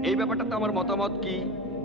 এই ব্যাপারটাতে আমার মতামত কি,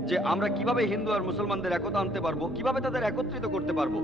যে আমরা কিভাবে হিন্দু আর মুসলমানদের একতা আনতে পারবো, কিভাবে তাদের একত্রিত করতে পারবো।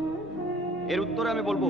এর উত্তরে আমি বলবো,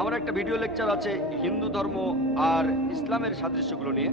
আমার একটা ভিডিও লেকচার আছে হিন্দু ধর্ম আর ইসলামের সাদৃশ্যগুলো নিয়ে।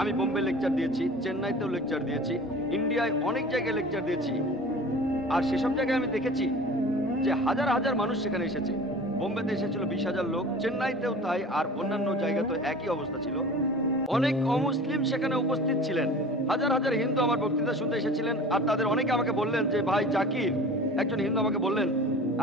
আমি বোম্বে লেকচার দিয়েছি, চেন্নাইতেও লেকচার দিয়েছি, ইন্ডিয়ায় অনেক জায়গায় লেকচার দিয়েছি। আর সেসব জায়গায় আমি দেখেছি যে হাজার হাজার মানুষ সেখানে এসেছে। বোম্বেতে এসেছিল 20,000 লোক, চেন্নাইতেও তাই, আর অন্যান্য জায়গাতেও একই অবস্থা ছিল। অনেক অমুসলিম সেখানে উপস্থিত ছিলেন। হাজার হাজার হিন্দু আমার বক্তৃতা শুনতে এসেছিলেন। আর তাদের অনেকে আমাকে বললেন যে, ভাই জাকির, একজন হিন্দু আমাকে বললেন,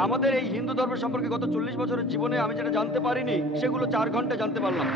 আমাদের এই হিন্দু ধর্ম সম্পর্কে গত 40 বছরের জীবনে আমি যেটা জানতে পারিনি সেগুলো 4 ঘন্টায় জানতে পারলাম।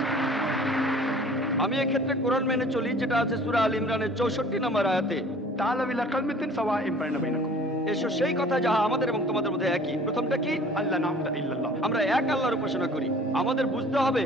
আমি এক্ষেত্রে কোরআন মেনে চলি, যেটা আছে সূরা আল ইমরানের 64 নম্বর আয়াতে, تعالوا إلى كلمة سواء بيننا وبينكم এসো সেই কথা যাহা আমাদের এবং তোমাদের মধ্যে একই। প্রথমটা কি? ألا نعبد إلا الله। আমরা এক আল্লাহর উপাসনা করি। আমাদের বুঝতে হবে,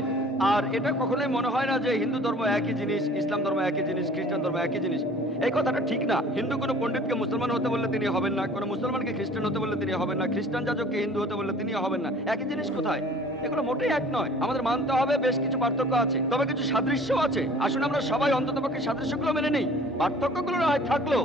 আর এটা কখনোই মনে হয় না যে হিন্দু ধর্ম একই জিনিস, ইসলাম ধর্ম একই জিনিস, খ্রিস্টান ধর্ম একই জিনিস। এই কথাটা ঠিক না। হিন্দু কোনো পণ্ডিতকে মুসলমান হতে বললে তিনি হবেন না, কোনো মুসলমানকে খ্রিস্টান হতে বললে তিনি হবেন না, খ্রিস্টান যাজককে হিন্দু হতে বললে তিনি হবেন না। একই জিনিস কোথায়? এগুলো মোটেই এক নয়। আমাদের মানতে হবে বেশ কিছু পার্থক্য আছে, তবে কিছু সাদৃশ্য আছে। আসুন আমরা সবাই অন্ততপক্ষে সাদৃশ্যগুলো মেনে নেই। পার্থক্যগুলো না হয় থাকলো,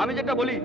আমি যেটা বলি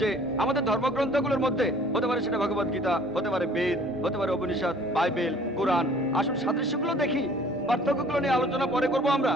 যে আমাদের ধর্মগ্রন্থগুলোর মধ্যে হতে পারে সেটা ভগবদ গীতা, হতে পারে বেদ, হতে পারে উপনিষদ, বাইবেল, কোরআন। আসুন সাদৃশ্যগুলো দেখি, পার্থক্যগুলো নিয়ে আলোচনা পরে করবো আমরা।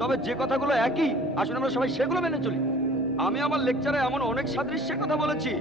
তবে যে কথাগুলো একই, আসুন আমরা সবাই সেগুলো মেনে চলি। আমি আমার লেকচারে এমন অনেক সাদৃশ্যের কথা বলেছি,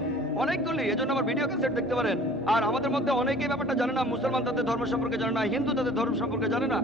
অনেকগুলি, এজন্য আমার ভিডিও ক্যাসেট দেখতে পারেন। আর আমাদের মধ্যে অনেকেই ব্যাপারটা জানে না। মুসলমান তাদের ধর্ম সম্পর্কে জানে না, হিন্দু তাদের ধর্ম সম্পর্কে জানে না।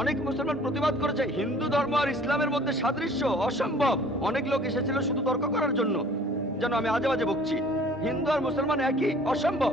অনেক মুসলমান প্রতিবাদ করেছে হিন্দু ধর্ম আর ইসলামের মধ্যে সাদৃশ্য অসম্ভব। অনেক লোক এসেছিল শুধু তর্ক করার জন্য, যেন আমি আজে বাজে বকছি। হিন্দু আর মুসলমান একই, অসম্ভব।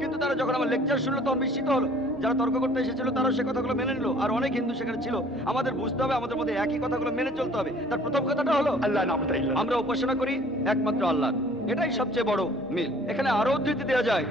কিন্তু তারা যখন আমার লেকচার শুনলো তখন বিস্মিত হলো। যারা তর্ক করতে এসেছিল তারাও সে কথাগুলো মেনে নিল। আর অনেক হিন্দু সেখানে ছিল। আমাদের বুঝতে হবে আমাদের মধ্যে একই কথাগুলো মেনে চলতে হবে। তার প্রথম কথাটা হলো ألا نعبد إلا الله। আমরা উপাসনা করি একমাত্র আল্লাহ। এটাই সবচেয়ে বড় মিল। এখানে আরো উদ্ধৃতি দেওয়া যায়,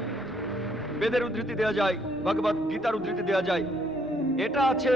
বেদের উদ্ধৃতি দেওয়া যায়, ভগবত গীতার উদ্ধৃতি দেওয়া যায়। এটা আছে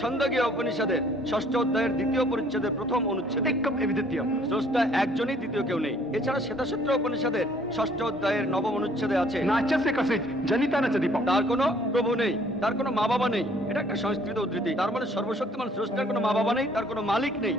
ছন্দগীয় উপনিষদের 6ষ্ঠ অধ্যায়ের 2য় পরিচ্ছেদের 1ম অনুচ্ছেদে। एकम एविदित्यम। স্রষ্টা একজনই, দ্বিতীয় কেউ নেই। এছাড়া শ্বেতাসূত্র উপনিষদের 6ষ্ঠ অধ্যায়ের 9ম অনুচ্ছেদে আছে, नाचस्य कसिच जनिता न च दीपम। তার কোনো প্রভু নেই, তার কোনো মা বাবা নেই। এটা একটা সংস্কৃত উদ্ধৃতি। তার মানে সর্বশক্তিমান স্রষ্টার কোনো মা বাবা নেই, তার কোনো মালিক নেই।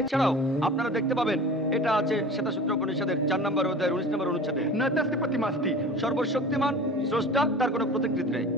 এছাড়াও আপনারা দেখতে পাবেন, এটা আছে শ্বেতাসূত্র উপনিষদের 4 নম্বর অধ্যায়ের 19 নম্বর অনুচ্ছেদে, न तस्य प्रतिमास्ति। সর্বশক্তিমান স্রষ্টা, তার কোনো প্রতিকৃতি নেই,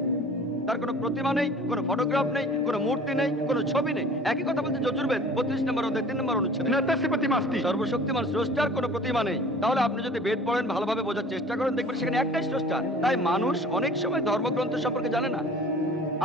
তার কোনো প্রতিমা নেই, কোনো ফটোগ্রাফ নেই, কোনো মূর্তি নেই, কোনো ছবি নেই। একই কথা বলতে যজুর্বেদ 32 নম্বর অধ্যায় 3 নম্বর অনুচ্ছেদে, न तस्य प्रतिमास्ति। সর্বশক্তিমান স্রষ্টার কোনো প্রতিমা নেই। তাহলে আপনি যদি বেদ পড়েন, ভালোভাবে বোঝার চেষ্টা করেন, দেখবেন সেখানে একটাই স্রষ্টা। তাই মানুষ অনেক সময় ধর্মগ্রন্থ সম্পর্কে জানে না।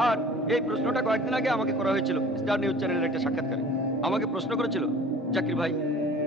আর এই প্রশ্নটা কয়েকদিন আগে আমাকে করা হয়েছিল স্টার নিউজ চ্যানেলের একটা সাক্ষাৎকারে। আমাকে প্রশ্ন করেছিল, জাকির ভাই,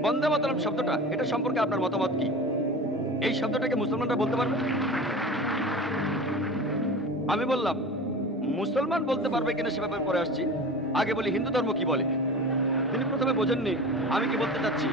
বন্দে মাতরম শব্দটা, এটা সম্পর্কে আপনার মতামত কি? এই শব্দটাকে মুসলমানরা বলতে পারবে? আমি বললাম, মুসলমান বলতে পারবে কিনা সে ব্যাপারে পরে আসছি, আগে বলি হিন্দু ধর্ম কি বলে। তিনি প্রথমে বোঝেননি আমি কি বলতে চাচ্ছি।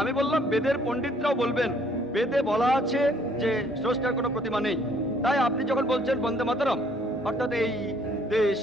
আমি বললাম, বেদের পণ্ডিতরাও বলবেন, বেদে বলা আছে যে স্রষ্টার কোনো প্রতিমা নেই। তাই আপনি যখন বলছেন বন্দে মাতরম, অর্থাৎ এই দেশ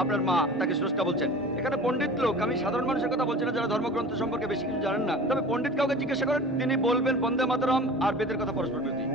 আপনার মা, তাকে স্রষ্টা বলছেন। এখানে পণ্ডিত লোক, আমি সাধারণ মানুষের কথা বলছি না যারা ধর্মগ্রন্থ সম্পর্কে বেশি কিছু জানেন না। তবে পণ্ডিত কাউকে জিজ্ঞাসা করেন, তিনি বলবেন বন্দে মাতরম আর বেদের কথা পরস্পর বিরোধী।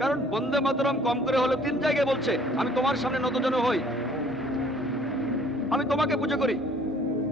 কারণ বন্দে মাতরম কম করে হলো 3 জায়গায় বলছে, আমি তোমার সামনে নতজন হই, আমি তোমাকে পুজো করি।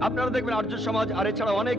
আপনারা দেখবেন আর্য সমাজ আর এছাড়া অনেক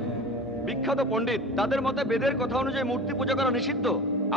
বিখ্যাত পণ্ডিত, তাদের মতে বেদের কথা অনুযায়ী মূর্তি পূজা করা নিষিদ্ধ।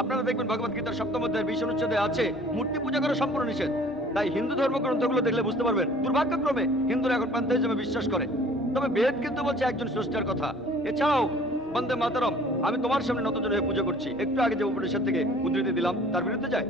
আপনারা দেখবেন ভগবদ গীতার 7ম অধ্যায়ের 20 অনুচ্ছেদে আছে মূর্তি পূজা করা সম্পূর্ণ নিষেধ। তাই হিন্দু ধর্মগ্রন্থগুলো দেখলে বুঝতে পারবেন, দুর্ভাগ্যক্রমে হিন্দুরা এখন প্যান্থাইজমে বিশ্বাস করে। তবে বেদ কিন্তু বলছে একজন স্রষ্টার কথা। এছাড়াও বন্দে মাতরম, আমি তোমার সামনে নতজন হয়ে পুজো করছি, একটু আগে যে উপনিষদ থেকে উদ্ধৃতি দিলাম তার বিরুদ্ধে যায়।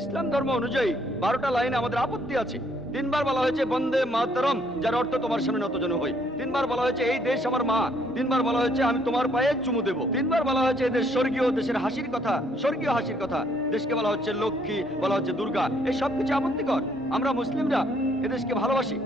ইসলাম ধর্ম অনুযায়ী 12টা লাইনে আমাদের আপত্তি আছে। 3 বার বলা হয়েছে বন্দে মাতরম, যার অর্থ তোমার সামনে নতজন হই। 3 বার বলা হয়েছে এই দেশ আমার মা। 3 বার বলা হয়েছে আমি তোমার পায়ে চুমু দেব। 3 বার বলা হয়েছে এই দেশ স্বর্গীয়, দেশের হাসির কথা, স্বর্গীয় হাসির কথা। দেশকে বলা হচ্ছে লক্ষ্মী, বলা হচ্ছে দুর্গা। এই সব কিছু আপত্তিকর। আমরা মুসলিমরা এদেশকে ভালোবাসি,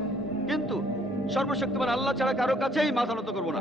কিন্তু সর্বশক্তিমান আল্লাহ ছাড়া কারো কাছেই মাথা নত করবো না।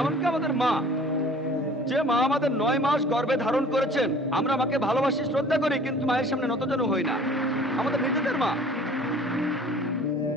এমনকি আমাদের মা, যে মা আমাদের 9 মাস গর্ভে ধারণ করেছেন, আমরা মাকে ভালোবাসি, শ্রদ্ধা করি, কিন্তু মায়ের সামনে নতজন হই না। আমাদের নিজেদের মা,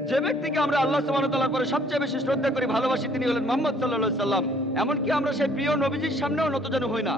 যে ব্যক্তিকে আমরা আল্লাহ সুবহানাহু ওয়া তাআলার পরে সবচেয়ে বেশি শ্রদ্ধা করি, ভালোবাসি, তিনি হলেন মুহাম্মদ সাল্লাল্লাহু আলাইহি সাল্লাম। এমনকি আমরা সেই প্রিয় নবীজির সামনেও নতজন হই না।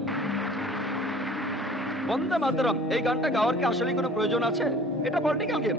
বন্দে মাতরম এই গানটা গাওয়ার কি আসলে কোনো প্রয়োজন আছে? এটা পলিটিক্যাল গেম।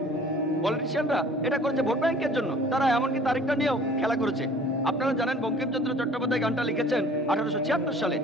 পলিটিশিয়ানরা এটা করেছে ভোট ব্যাংকের জন্য। তারা এমনকি তারিখটা নিয়েও খেলা করেছে। আপনারা জানেন বঙ্কিমচন্দ্র চট্টোপাধ্যায় গানটা লিখেছেন 1876 সালে,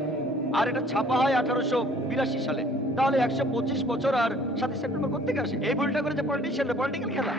আর এটা ছাপা হয় 1882 সালে। তাহলে 125 বছর আর 7 সেপ্টেম্বর কোথেকে আসে? এই ভুলটা করেছে পলিটিশিয়ানরা, পলিটিক্যাল খেলা।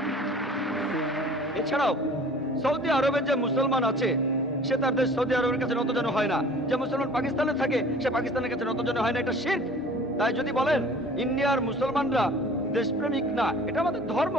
এছাড়াও সৌদি আরবের যে মুসলমান আছে সে তার দেশ সৌদি আরবের কাছে নতজানু হয় না। যে মুসলমান পাকিস্তানে থাকে সে পাকিস্তানের কাছে নতজানু হয় না, এটা শিরক। তাই যদি বলেন ইন্ডিয়ার মুসলমানরা দেশপ্রেমিক না, এটা আমাদের ধর্ম।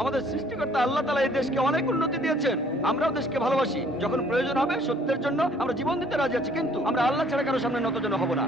আমাদের সৃষ্টিকর্তা আল্লাহ তাআলা এই দেশকে অনেক উন্নতি দিয়েছেন। আমরাও দেশকে ভালোবাসি। যখন প্রয়োজন হবে সত্যের জন্য আমরা জীবন দিতে রাজি আছি, কিন্তু আমরা আল্লাহ ছাড়া কারো সামনে নতজানু হব না।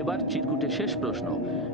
এবার চিরকুটে শেষ প্রশ্ন।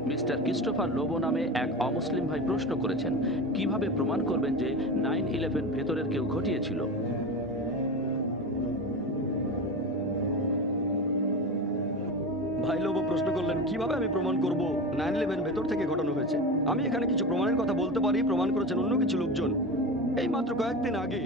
মিস্টার ক্রিস্টোফার লোবো নামে এক অমুসলিম ভাই প্রশ্ন করেছেন, কিভাবে প্রমাণ করবেন যে 9/11 ভেতরের কেউ ঘটিয়েছিল? ভাই লোবো প্রশ্ন করলেন কিভাবে আমি প্রমাণ করব 9/11 ভেতর থেকে ঘটানো হয়েছে। আমি এখানে কিছু প্রমাণের কথা বলতে পারি। প্রমাণ করেছেন অন্য কিছু লোকজন। এই মাত্র কয়েকদিন আগে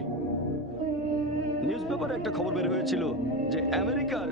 নিউজ পেপারে একটা খবর বের হয়েছিল যে আমেরিকার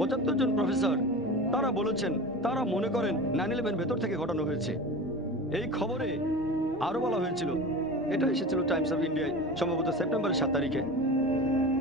75 জন প্রফেসর তারা বলেছেন তারা মনে করেন 9/11 ভেতর থেকে ঘটানো হয়েছে। এই খবরে আরো বলা হয়েছিল, এটা এসেছিল টাইমস অফ ইন্ডিয়ায় সম্ভবত সেপ্টেম্বরের 7 তারিখে।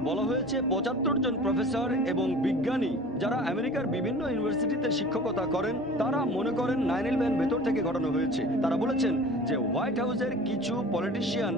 বলা হয়েছে 75 জন প্রফেসর এবং বিজ্ঞানী যারা আমেরিকার বিভিন্ন ইউনিভার্সিটিতে শিক্ষকতা করেন তারা মনে করেন 9/11 ভেতর থেকে ঘটানো হয়েছে। তারা বলেছেন যে হোয়াইট হাউসের কিছু পলিটিশিয়ান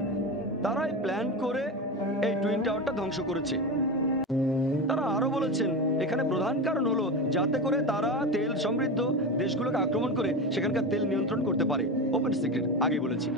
তারাই প্ল্যান করে এই টুইন টাওয়ারটা ধ্বংস করেছে। তারা আরো বলেছেন এখানে প্রধান কারণ হলো যাতে করে তারা তেল সমৃদ্ধ দেশগুলোকে আক্রমণ করে সেখানকার তেল নিয়ন্ত্রণ করতে পারে। ওপেন সিক্রেট, আগে বলেছি।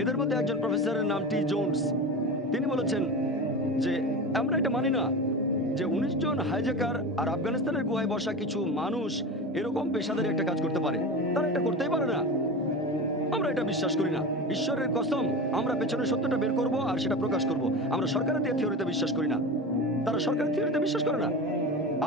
এদের মধ্যে একজন প্রফেসরের নাম টি জোন্স। তিনি বলেছেন যে আমরা এটা মানি না যে 19 জন হাইজ্যাকার আর আফগানিস্তানের গুহায় বসা কিছু মানুষ এরকম পেশাদারি একটা কাজ করতে পারে। তারা এটা করতেই পারে না। আমরা এটা বিশ্বাস করি না। ঈশ্বরের কসম, আমরা পেছনের সত্যটা বের করব আর সেটা প্রকাশ করব। আমরা সরকারের দিয়ে থিওরিতে বিশ্বাস করি না। তারা সরকারের থিওরিতে বিশ্বাস করে না।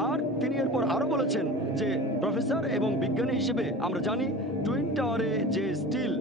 আর তিনি এরপর আরো বলেছেন যে প্রফেসর এবং বিজ্ঞানী হিসেবে আমরা জানি টুইন টাওয়ারে যে স্টিল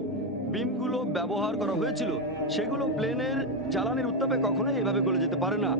বিমগুলো ব্যবহার করা হয়েছিল সেগুলো প্লেনের জ্বালানির উত্তাপে কখনোই এভাবে গলে যেতে পারে না।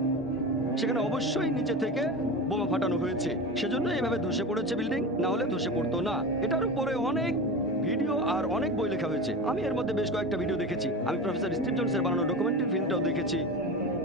সেখানে অবশ্যই নিচে থেকে বোমা ফাটানো হয়েছে, সেজন্য এভাবে ধসে পড়েছে বিল্ডিং, না হলে ধসে পড়তো না। এটার উপরে অনেক ভিডিও আর অনেক বই লেখা হয়েছে। আমি এর মধ্যে বেশ কয়েকটা ভিডিও দেখেছি। আমি প্রফেসর স্টিভ জোনসের বানানো ডকুমেন্টারি ফিল্মটাও দেখেছি।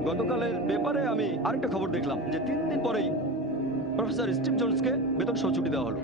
গতকালের পেপারে আমি আরেকটা খবর দেখলাম যে 3 দিন পরেই প্রফেসর স্টিভ জোনসকে বেতন সহ ছুটি দেওয়া হলো।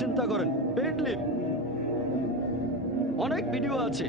চিন্তা করেন, পেড লিভ। অনেক ভিডিও আছে,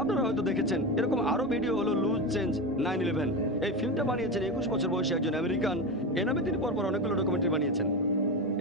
আপনারা হয়তো দেখেছেন। এরকম আরো ভিডিও হলো লুজ চেঞ্জ 9/11। এই ফিল্মটা বানিয়েছেন 21 বছর বয়সী একজন আমেরিকান। এ নামে তিনি পরপর অনেকগুলো ডকুমেন্টারি বানিয়েছেন।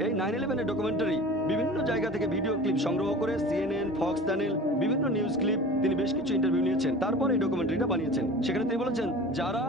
এই 9/11 ডকুমেন্টারি বিভিন্ন জায়গা থেকে ভিডিও ক্লিপ সংগ্রহ করে CNN, ফক্স চ্যানেল, বিভিন্ন নিউজ ক্লিপ, তিনি বেশ কিছু ইন্টারভিউ নিয়েছেন। তারপর এই ডকুমেন্টারিটা বানিয়েছেন। সেখানে তিনি বলেছেন যারা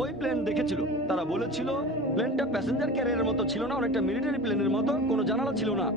ওই প্লেন দেখেছিল তারা বলেছিল প্লেনটা প্যাসেঞ্জার ক্যারিয়ারের মতো ছিল না, অনেকটা মিলিটারি প্লেনের মতো, কোনো জানালা ছিল না।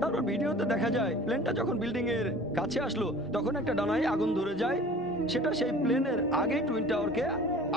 তারপর ভিডিওতে দেখা যায় প্লেনটা যখন বিল্ডিং এর কাছে আসলো তখন একটা ডানায় আগুন ধরে যায়, সেটা সেই প্লেনের আগেই টুইন টাওয়ারকে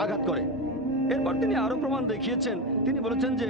আঘাত করে। এরপর তিনি আরো প্রমাণ দেখিয়েছেন। তিনি বলেছেন যে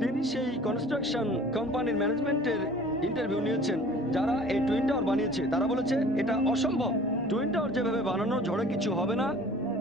তিনি সেই কনস্ট্রাকশন কোম্পানির ম্যানেজমেন্টের ইন্টারভিউ নিয়েছেন যারা এই টুইন টাওয়ার বানিয়েছে। তারা বলেছে এটা অসম্ভব। টুইন টাওয়ার যেভাবে বানানো, ঝড়ে কিছু হবে না,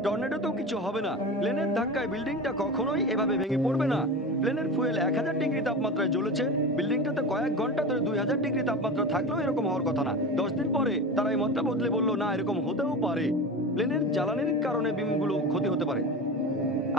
টর্নেডোতেও কিছু হবে না, প্লেনের ধাক্কায় বিল্ডিংটা কখনোই এভাবে ভেঙে পড়বে না। প্লেনের ফুয়েল 1000 ডিগ্রি তাপমাত্রায় জ্বলেছে, বিল্ডিংটাতে কয়েক ঘন্টা ধরে 2000 ডিগ্রি তাপমাত্রা থাকলেও এরকম হওয়ার কথা না। 10 দিন পরে তারা এই মতটা বদলে বললো না, এরকম হতেও পারে, প্লেনের জ্বালানির কারণে বিমগুলো ক্ষতি হতে পারে।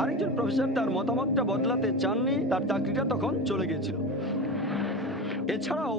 আরেকজন প্রফেসর তার মতামতটা বদলাতে চাননি, তার চাকরিটা তখন চলে গিয়েছিল। এছাড়াও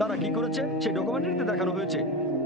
তারা কি করেছে সেই ডকুমেন্টারিতে দেখানো হয়েছে।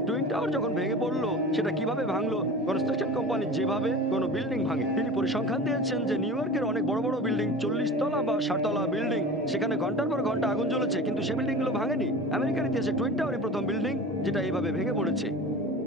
টুইন টাওয়ার যখন ভেঙে পড়লো সেটা কিভাবে ভাঙলো, কনস্ট্রাকশন কোম্পানি যেভাবে কোনো বিল্ডিং ভাঙে। তিনি পরিসংখ্যান দিয়েছেন যে নিউ ইয়র্কের অনেক বড় বড় বিল্ডিং, 40 তলা বা 60 তলা বিল্ডিং, সেখানে ঘন্টার পর ঘন্টা আগুন জ্বলেছে, কিন্তু সেই বিল্ডিংগুলো ভাঙেনি। আমেরিকার ইতিহাসে টুইন টাওয়ারই প্রথম বিল্ডিং যেটা এইভাবে ভেঙে পড়েছে।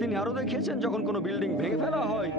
তিনি আরো দেখিয়েছেন যখন কোনো বিল্ডিং ভেঙে ফেলা হয়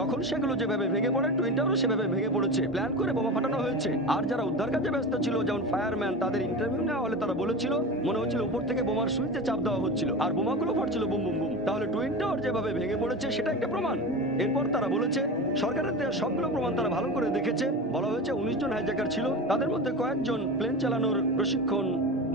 তখন সেগুলো যেভাবে ভেঙে পড়ে টুইন টাওয়ারও সেভাবে ভেঙে পড়েছে। প্ল্যান করে বোমা ফাটানো হয়েছে। আর যারা উদ্ধার কাজে ব্যস্ত ছিল যেমন ফায়ারম্যান, তাদের ইন্টারভিউ নেওয়া হলে তারা বলেছিল মনে হচ্ছিল উপর থেকে বোমার সুইচে চাপ দেওয়া হচ্ছিল আর বোমাগুলো ফাটছিল বুম বুম বুম। তাহলে টুইন টাওয়ার যেভাবে ভেঙে পড়েছে সেটা একটা প্রমাণ। এরপর তারা বলেছে সরকারের দেওয়া সবগুলো প্রমাণ তারা ভালো করে দেখেছে। বলা হয়েছে 19 জন হাইজ্যাকার ছিল, তাদের মধ্যে কয়েকজন প্লেন চালানোর প্রশিক্ষণ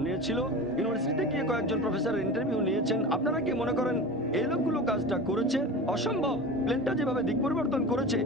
নিয়েছিল, ইউনিভার্সিটিতে গিয়ে কয়েকজন প্রফেসরের ইন্টারভিউ নিয়েছেন। আপনারা কি মনে করেন এই লোকগুলো কাজটা করেছে? অসম্ভব। প্লেনটা যেভাবে দিক পরিবর্তন করেছে,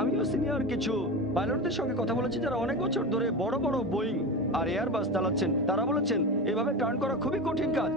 আমিও সিনিয়র কিছু পাইলটদের সঙ্গে কথা বলেছি যারা অনেক বছর ধরে বড় বড় বোয়িং আর এয়ারবাস চালাচ্ছেন। তারা বলেছেন এভাবে টার্ন করা খুবই কঠিন কাজ,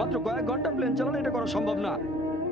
মাত্র কয়েক ঘন্টা প্লেন চালালে এটা করা সম্ভব না।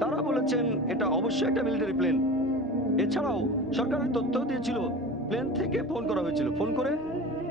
তারা বলেছেন এটা অবশ্যই একটা মিলিটারি প্লেন। এছাড়াও সরকারের তথ্য দিয়েছিল প্লেন থেকে ফোন করা হয়েছিল। ফোন করে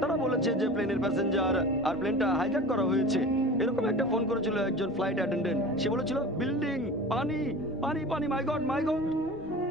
তারা বলেছে যে প্লেনের প্যাসেঞ্জার আর প্লেনটা হাইজ্যাক করা হয়েছে। এরকম একটা ফোন করেছিল একজন ফ্লাইট অ্যাটেন্ডেন্ট। সে বলেছিল বিল্ডিং, পানি পানি পানি, মাই গড মাই গড।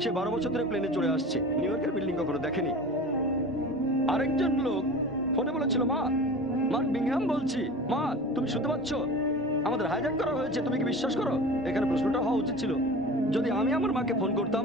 সে 12 বছর ধরে প্লেনে চড়ে আসছে, নিউ ইয়র্কের বিল্ডিং কখনো দেখেনি। আরেকজন লোক ফোনে বলেছিল মা, মার্ক বিংহাম বলছি, মা তুমি শুনতে পাচ্ছ, আমাদের হাইজ্যাক করা হয়েছে, তুমি কি বিশ্বাস করো? এখানে প্রশ্নটা হওয়া উচিত ছিল যদি আমি আমার মাকে ফোন করতাম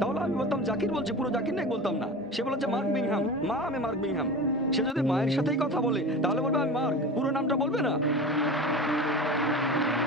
তাহলে আমি বলতাম জাকির বলছি, পুরো জাকির নাইক বলতাম না। সে বলেছে মার্ক বিংহাম, মা আমি মার্ক বিংহাম। সে যদি মায়ের সাথেই কথা বলে তাহলে বলবে আমি মার্ক, পুরো নামটা বলবে না।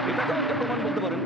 এটাকেও একটা প্রমাণ বলতে পারেন।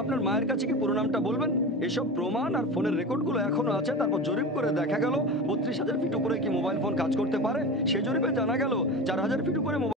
আপনার মায়ের কাছে কি পুরো নামটা বলবেন? এসব প্রমাণ আর ফোনের রেকর্ডগুলো এখনো আছে। তারপর জরিপ করে দেখা গেল 32,000 ফিট উপরে কি মোবাইল ফোন কাজ করতে পারে। সে জরিপে জানা গেল 4,000 ফিট উপরে